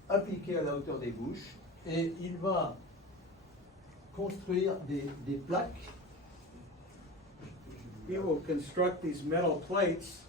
appliquées à la hauteur des bouches. Et il va construire des plaques. He will construct these metal plates.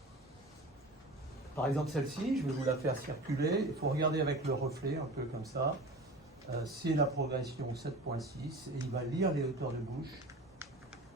Par exemple, celle-ci, je vais vous la faire circuler. Il faut regarder avec le reflet, un peu comme ça. C'est la progression 7.6 et il va lire les hauteurs de bouche,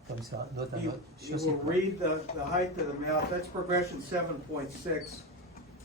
comme ça, note à He, note. he sur ses will plaques. read the height of the mouth. That's progression 7.6.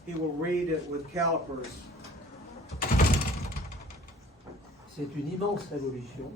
He will read it with calipers. C'est une immense révolution,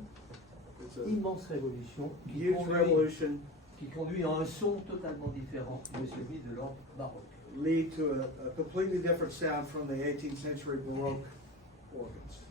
It's a immense révolution huge revolution, qui conduit à un son totalement différent de celui de l'ordre baroque. lead to a completely different sound from the 18th century Baroque organs.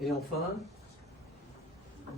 Et enfin,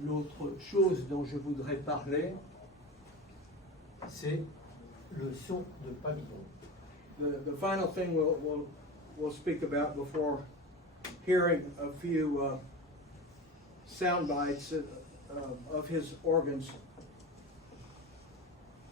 l'autre chose dont je voudrais parler, c'est le son de pavillon. The final thing we'll speak about before hearing a few sound bites of his organs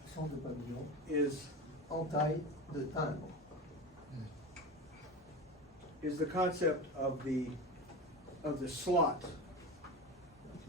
Son de pavillon is en taille de timbre. the concept of the slot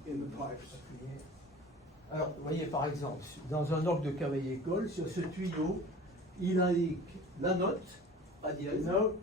in the pipes. Alors, vous voyez par exemple, dans un orgue de Cavaillé-Coll, sur ce tuyau, il indique la note, A dièse, Note,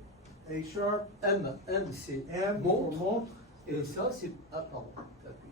A sharp, M, c'est M pour montre, montre, et ça c'est, pardon, appui.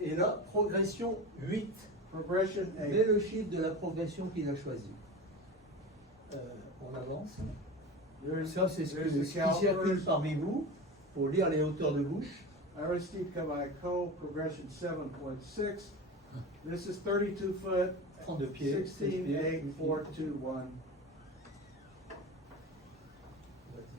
Et là, progression 8, progression dès 8. le chiffre de la progression qu'il a choisi. On avance. Ça, c'est ce There's qui the circule calipers. parmi vous pour lire les hauteurs de bouche. Aristide Cavaillé-Coll, progression 7.6. This is 32 foot, 32 pieds, 16, 16 pieds, 8, 4, 2, 1.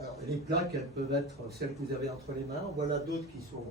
Alors, les plaques, elles peuvent être celles que vous avez entre les mains. Voilà d'autres qui sont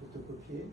photocopiées.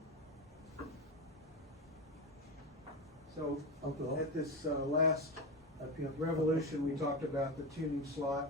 So Encore. at this last Appui, appui, revolution, we talked about the tuning slot.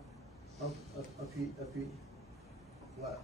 appui, appui. Voilà.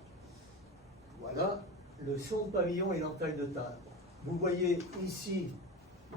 Voilà. Le son de pavillon et l'entaille de timbre. Vous voyez ici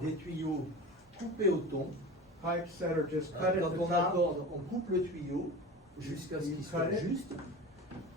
des tuyaux coupés au ton. Pipes that are just cut at Quand the on top. accorde, on coupe le tuyau jusqu'à ce qu'il soit juste.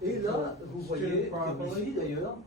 Et là, vous voyez, comme ici d'ailleurs,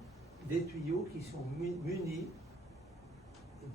des tuyaux qui sont munis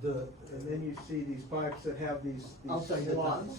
de And then you see these pipes that have these entaille de timbre. slots.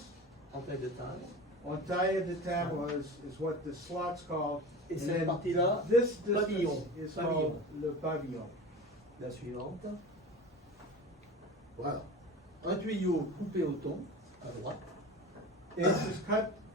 Entaille de timbre. Entaille de timbre is what the slot's called. Et And cette then partie-là, this pavillon. distance is Pavillon. called le pavillon. La suivante. Voilà. Un tuyau coupé au ton, à droite. Et, This is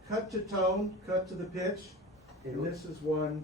cut to tone, cut to the pitch. et And l'autre. this is one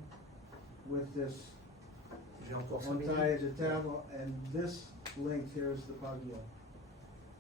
with this J'ai encore 5 entaille de minutes. timbre, and this length here is the pavillon.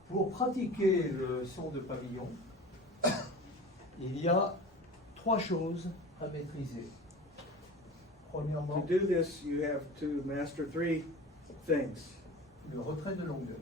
Pour pratiquer le son de pavillon, il y a 3 choses à maîtriser. To Premièrement, do this, you have to master 3 things. le retrait de longueur.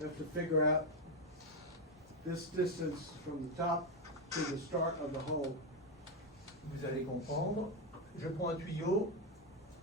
You have to figure out this distance from the top to the start of the hole. Vous allez comprendre. Je prends un tuyau,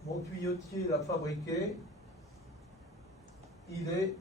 mon tuyautier l'a fabriqué, il est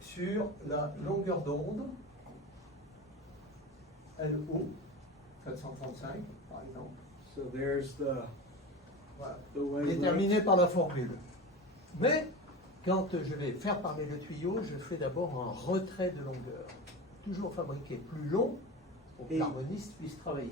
sur la longueur d'onde LO 435 par exemple. So there's Voilà. the wavelength. Déterminé par la formule. Mais quand je vais faire parler le tuyau, je fais d'abord un retrait de longueur. Toujours fabriqué plus long pour que Et- l'harmoniste puisse travailler.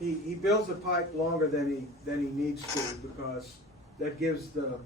He builds the pipe longer than he needs to because that gives the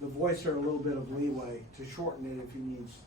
voicer a little bit of leeway to shorten it if he needs.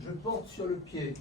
Je porte sur le pied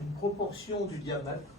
une proportion du diamètre.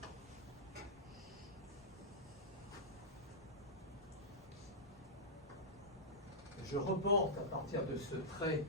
Je reporte à partir de ce trait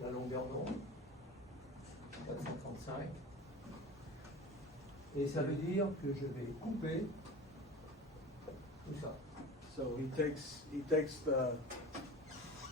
la longueur d'onde, 435. Et ça veut dire que je vais couper tout ça. So he takes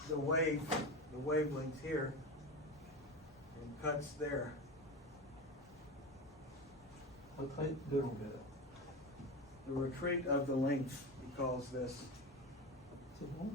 the wavelength here and cuts there. Retrait de longueur. The retreat of the length, he calls this. C'est bon?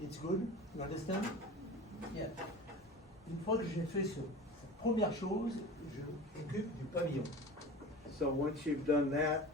It's good? You understand? Yeah. Une fois que j'ai fait cette première chose, je m'occupe du pavillon. So once you've done that,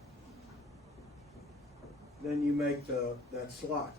then you make that slot.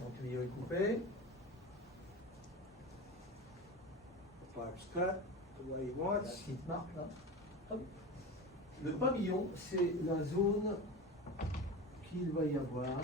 Donc le tuyau est coupé. The pipe's cut the way he La wants. petite marque là. Hop. Le pavillon, c'est la zone qu'il va y avoir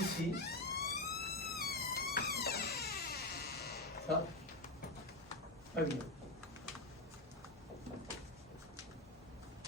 ici. Ça, pavillon.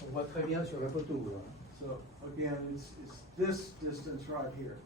On voit très bien sur la photo. Là. So again, it's this distance right here.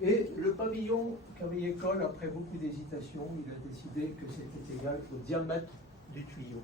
Et le pavillon Cavaillé-Coll, après beaucoup d'hésitation, il a décidé que c'était égal au diamètre du tuyau.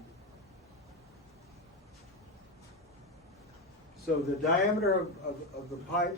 So the diameter of the pipe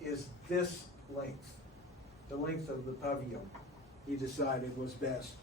is this length, the length of the pavillon. He decided was best.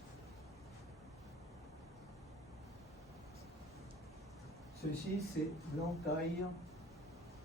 Ceci, c'est l'entaille.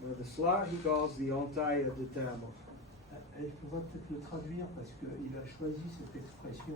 The slot he calls the entaille de timbre. Je pourrais peut-être le traduire parce qu'il a choisi cette expression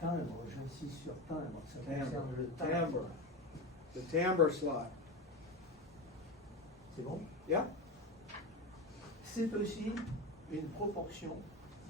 timbre. J'insiste sur timbre. Ça concerne le timbre. The timbre slot. C'est bon? Yeah? C'est aussi une proportion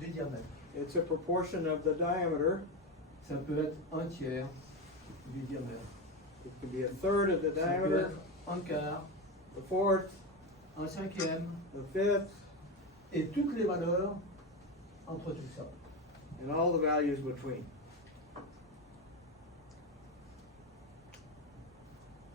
du diamètre. It's a proportion of the diameter. Ça peut être un tiers du diamètre. It can be a third of the Ça peut diameter, être un quart, a fourth, un cinquième, a fifth, et toutes les valeurs entre tout ça. and all the values between.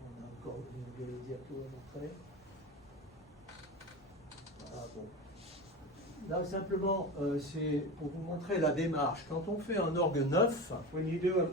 On a encore une diapo à montrer. Voilà, bon. Là, simplement, c'est pour vous montrer la démarche. Quand on fait un orgue neuf, When you do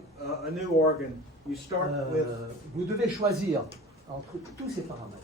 a new organ, you start with vous devez choisir entre tous ces paramètres.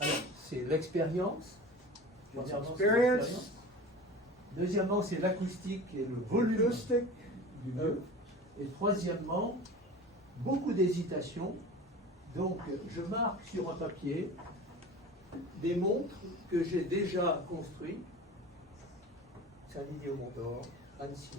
Alors, c'est l'expérience. Premièrement, c'est experience, l'expérience. Deuxièmement, c'est l'acoustique et le volume acoustic, du lieu. Et troisièmement, beaucoup d'hésitation. Donc, je marque sur un papier des montres que j'ai déjà construites. Saint-Didier au Mont-d'Or, Annecy,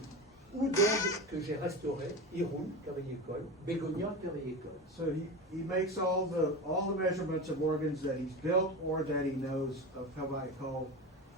ou d'orgues que j'ai restaurées, Iroul, Cavaillé-Coll, Bégonia, Cavaillé-Coll. so he makes all the measurements of organs that he's built or that he knows of Cavaillé-Coll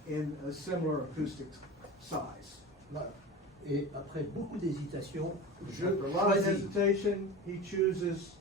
in a similar acoustic size. Voilà. Et après beaucoup d'hésitation, je After a lot of choisis. hesitation, he chooses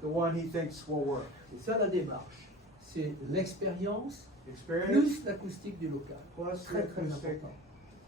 the one he thinks will work. C'est ça la démarche. C'est l'expérience Experience plus l'acoustique du local. plus the Très très acoustic important.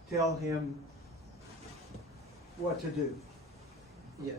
tell him what to do. Yeah.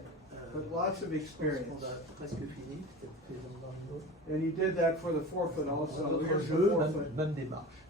But lots of experience. On a presque fini. Peut-être que j'en ai une autre. And he did that for the forfeit also. D'autres Here's the jeux, forfeit. même démarche.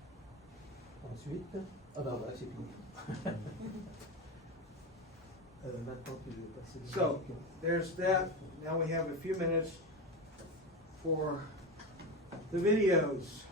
Ensuite, ah ben voilà, c'est fini. Maintenant que je vais passer de So, musique. there's that. Now we have a few minutes for the videos.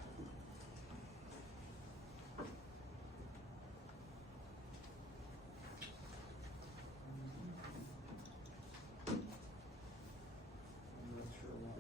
I'm not sure what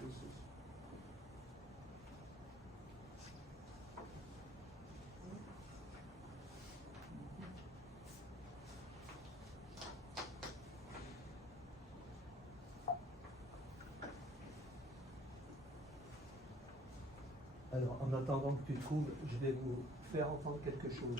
this is. Alors, en attendant que tu trouves, je vais vous faire entendre quelque chose.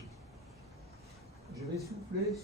Je vais souffler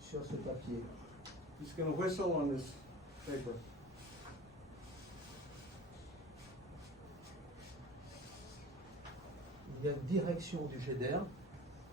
sur ce papier. He's going to whistle on this paper. Il y a une direction du jet d'air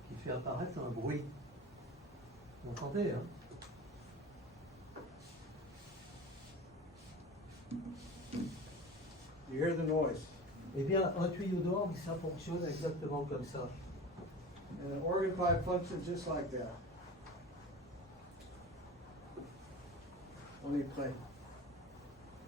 qui fait apparaître un bruit. Vous entendez, hein? You hear the noise. Eh bien, un tuyau d'orgue, ça fonctionne exactement comme ça. And an organ pipe functions just like that. On est prêt.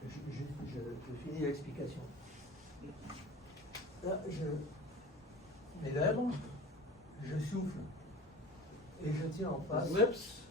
Je finis l'explication. Là, je mes lèvres, je souffle et je tiens en face His lips,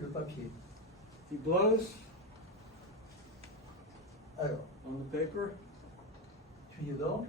le papier. he blows Alors, on the paper, tuyau d'orgue,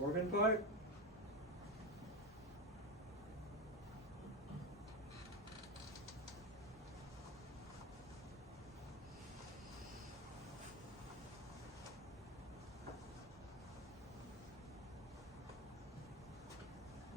organ pipe,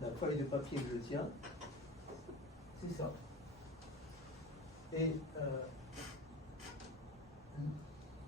la feuille de papier que je tiens, c'est ça. Et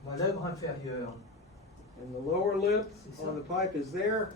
ma lèvre inférieure and the lower lip C'est on ça. the pipe is there,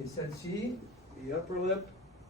et celle-ci, the upper lip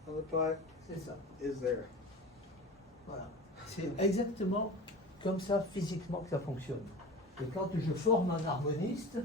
on the pipe c'est ça. is there. Voilà. C'est exactement comme ça physiquement que ça fonctionne. Et quand je forme un harmoniste,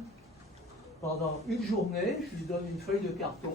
pendant une journée, je lui donne une feuille de carton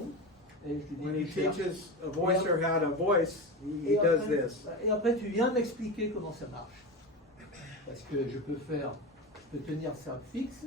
et je lui When he dis tu cherches. teaches a voicer how to voice, he does this. Et après, tu viens m'expliquer comment ça marche. Parce que je peux tenir ça fixe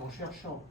en cherchant,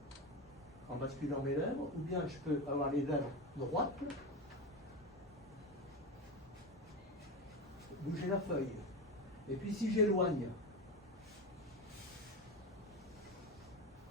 en basculant mes lèvres, ou bien je peux avoir les lèvres droites, bouger la feuille. Et puis si j'éloigne,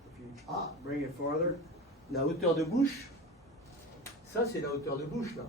If you ah, bring it farther, la hauteur de bouche, ça c'est la hauteur de bouche là,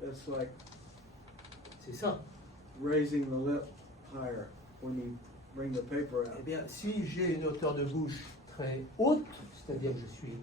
that's like c'est ça. raising the lip higher when you bring the paper Eh out. bien, si j'ai une hauteur de bouche très haute, c'est-à-dire que je suis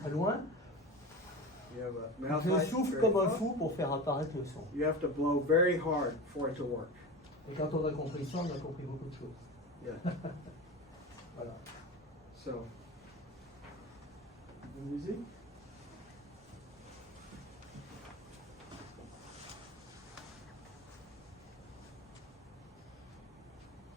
très loin, You have a mouth je height souffle very comme un low. fou pour faire apparaître le son. You have to blow very hard for it to work. Et quand on a compris ça, on a compris beaucoup de choses. Yeah. Voilà. So, music.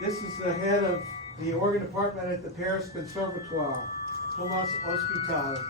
This is the head of the organ department at the Paris Conservatoire, Thomas Hospital.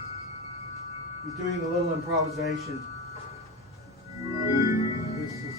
He's doing a little improvisation. This is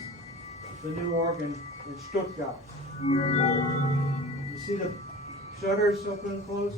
the new organ in Stuttgart. You see the shutters open and close?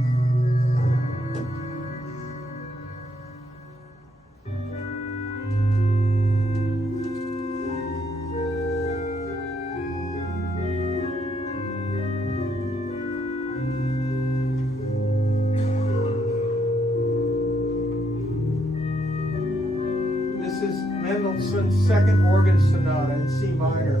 Mendelssohn's Second Organ Sonata in C minor.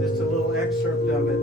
Just a little excerpt of it.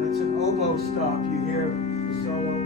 That's an oboe stop. You hear the solo.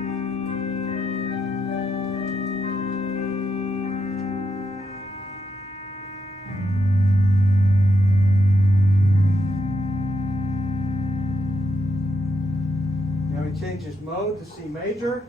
Now he changes mode to C major.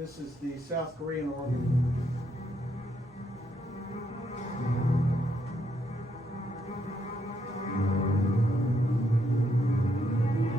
This is the South Korean organ.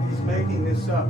He's making this up.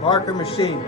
Marker machine.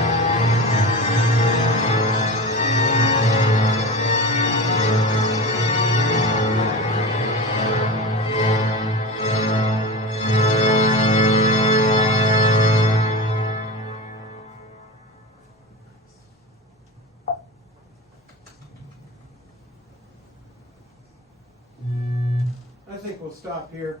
I think we'll stop here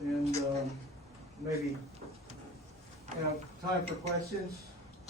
and maybe have time for questions.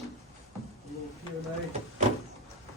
A little Q&A.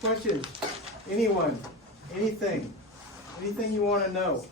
Questions? Anyone? Anything? Anything you want to know?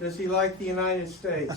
Does he like the United States?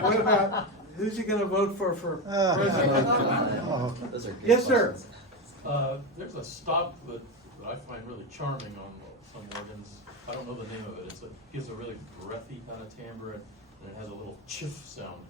What about, who's he going to vote for president? Those are good Yes, sir. questions. There's a stop that I find really charming on some organs. I don't know the name of it. It gives a really breathy kind of timbre, and it has a little chiff sound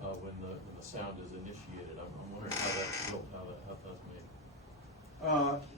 when the sound is initiated. I'm wondering how that's built, how that's made.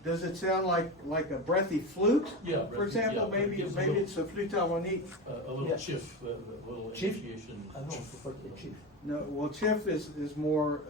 Does it sound like a breathy flute? Yeah, For breathy, example, yeah, but it maybe gives a maybe little- it's a flûte harmonique. A little Yeah. chiff, the little Chiff? initiation. Ah non, faut pas qu'il y ait chiffre. No, well, chiff is more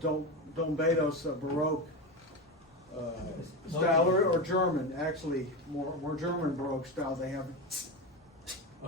Dom Bedos Baroque style, or German, actually more German Baroque style. They have,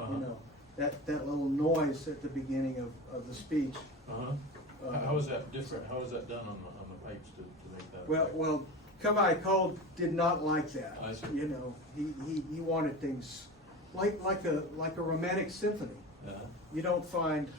you know, that little noise at the beginning of the speech. How is that different? How is that done on the pipes to make that? Well, Kavai Cole did not like that. I see. You know, he wanted things like a romantic symphony. You don't find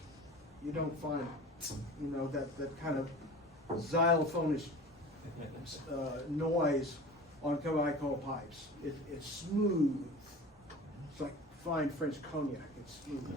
that kind of xylophonish noise on Kavai Cole pipes. It's smooth. It's like fine French cognac. It's smooth.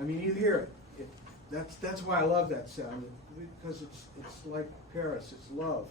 I mean, you hear it. That's why I love that sound, because it's like Paris. It's love.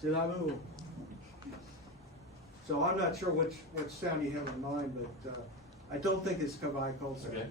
C'est l'amour. So I'm not sure which sound you have in mind, but I don't think it's Cavaille-Coll sound. Okay.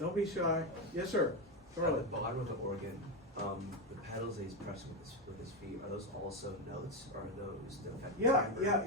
Don't be shy. Yes, sir. At Charlie. the bottom of the organ, the pedals that he's pressing with his feet, are those also notes, or are those the effect? Yeah,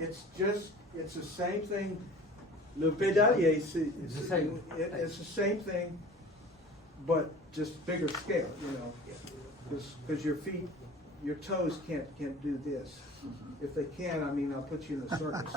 it's the same thing. Le pédalier, it's the same. It's the same thing, but just bigger scale, you know. Because your feet, your toes can't do this. If they can, I mean, I'll put you in the circus.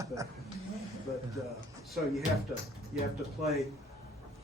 But so you have to play.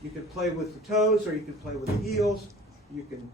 You can play with the toes, or you can play with the heels. You can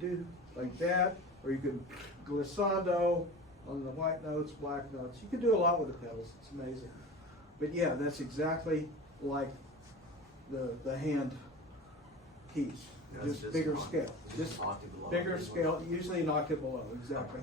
do like that, or you can glissando on the white notes, black notes. You can do a lot with the pedals. It's amazing. But yeah, that's exactly like the hand keys. That's Just bigger an scale. Just an octave below. Bigger scale, usually an octave below, exactly,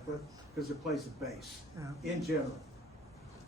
because it plays the bass in general.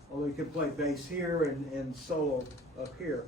Although you can play bass here and solo up here,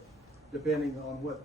depending on what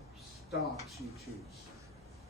stops you choose.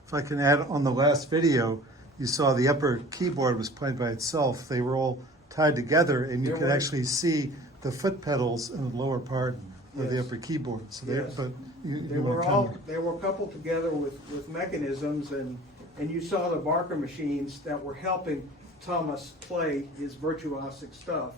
If I can add, on the last video, you saw the upper keyboard was played by itself. They were all tied together, and you There could were- actually see the foot pedals in the lower part of the Yes. upper keyboard. So Yes. but They you were won't they were coupled together with mechanisms, and you saw the Barker machines that were helping Thomas play his virtuosic stuff.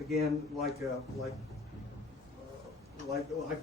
Again, like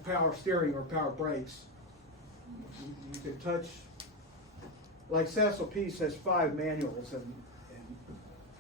power steering or power brakes. You can touch, like Sassel Peace has 5 manuals, and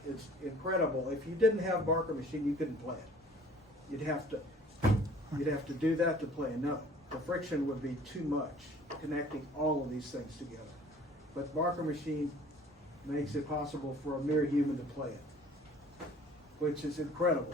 it's incredible. If you didn't have Barker machine, you couldn't play it. You'd have to do that to play a note. The friction would be too much, connecting all of these things together. But Barker machine makes it possible for a mere human to play it, which is incredible.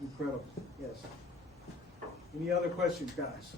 Incredible, yes. Any other questions, guys?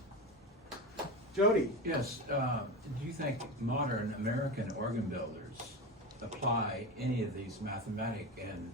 Jody? Yes, do you think modern American organ builders apply any of these mathematic and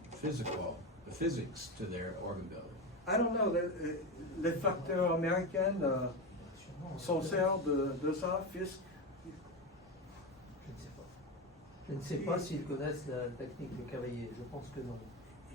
physics to their organ building? I don't know, les facteurs américains sont celles de ça, fisc. Je ne sais pas s'ils connaissent la technique de cavalier. Je pense que non.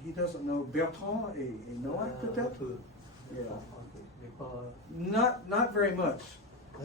He doesn't know Bertrand et Noah, Un peut-être? peu. Yeah. Mais pas- Not very much.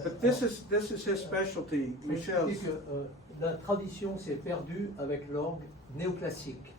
But this is his specialty, Faut Michel's. expliquer que la tradition s'est perdue avec l'orgue néoclassique.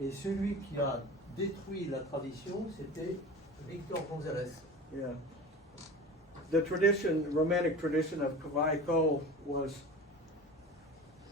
Et celui qui a détruit la tradition, c'était Victor Gonzalez. Yeah. The tradition, romantic tradition of Cavaille-Coll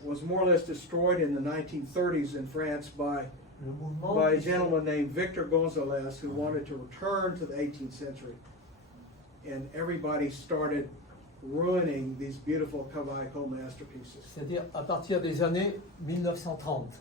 was more or less destroyed in the 1930s in France by Le mouvement a qui s'est- gentleman named Victor Gonzalez, who wanted to return to the 18th century. And everybody started ruining these beautiful Cavaille-Coll masterpieces. C'est-à-dire à partir des années 1930.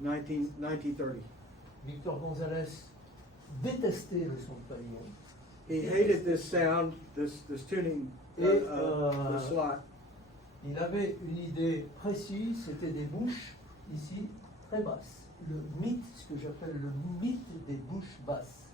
1930. Victor Gonzalez détestait le son de pavillon. He hated this sound, this tuning, Et the slot. il avait une idée précise, c'était des bouches ici très basses. Le mythe, ce que j'appelle le mythe des bouches basses.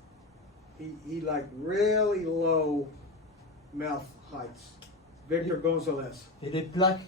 He liked really low mouth heights. Victor Gonzalez. Et les plaques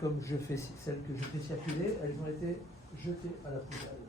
comme je fais, celles que je fais circuler, elles ont été jetées à la poubelle.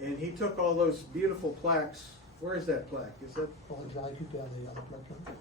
And he took all those beautiful plaques. Where is that plaque? Is that, Bon, je la récupère d'ailleurs la plaque. Hein.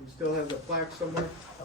you still have the plaque somewhere? Ah,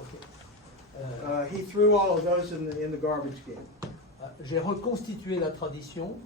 ok. He threw all of those in the garbage can. J'ai reconstitué la tradition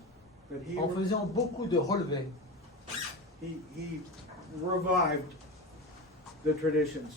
But en faisant beaucoup de relevés. he revived the traditions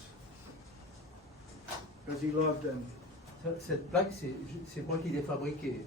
because he loved them. Cette plaque, c'est moi qui l'ai fabriquée.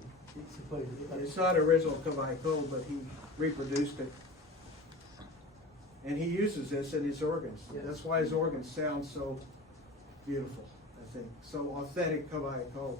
C'est pas, It's not original Cavaille-Coll, but he reproduced it. And he uses this in his organs. Yes. That's why his organs sound so beautiful, I think. So authentic Cavaille-Coll.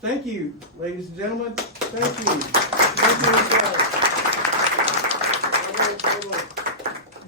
Thank you, ladies and gentlemen. Thank you. Thank you, Michelle.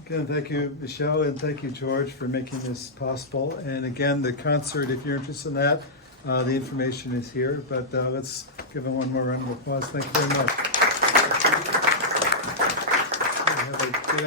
Again, thank you, Michel, and thank you, George, for making this possible. And again, the concert, if you're interested in that, the information is here. But let's give him one more round of applause. Thank you very much.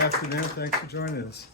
afternoon. Thanks for joining us.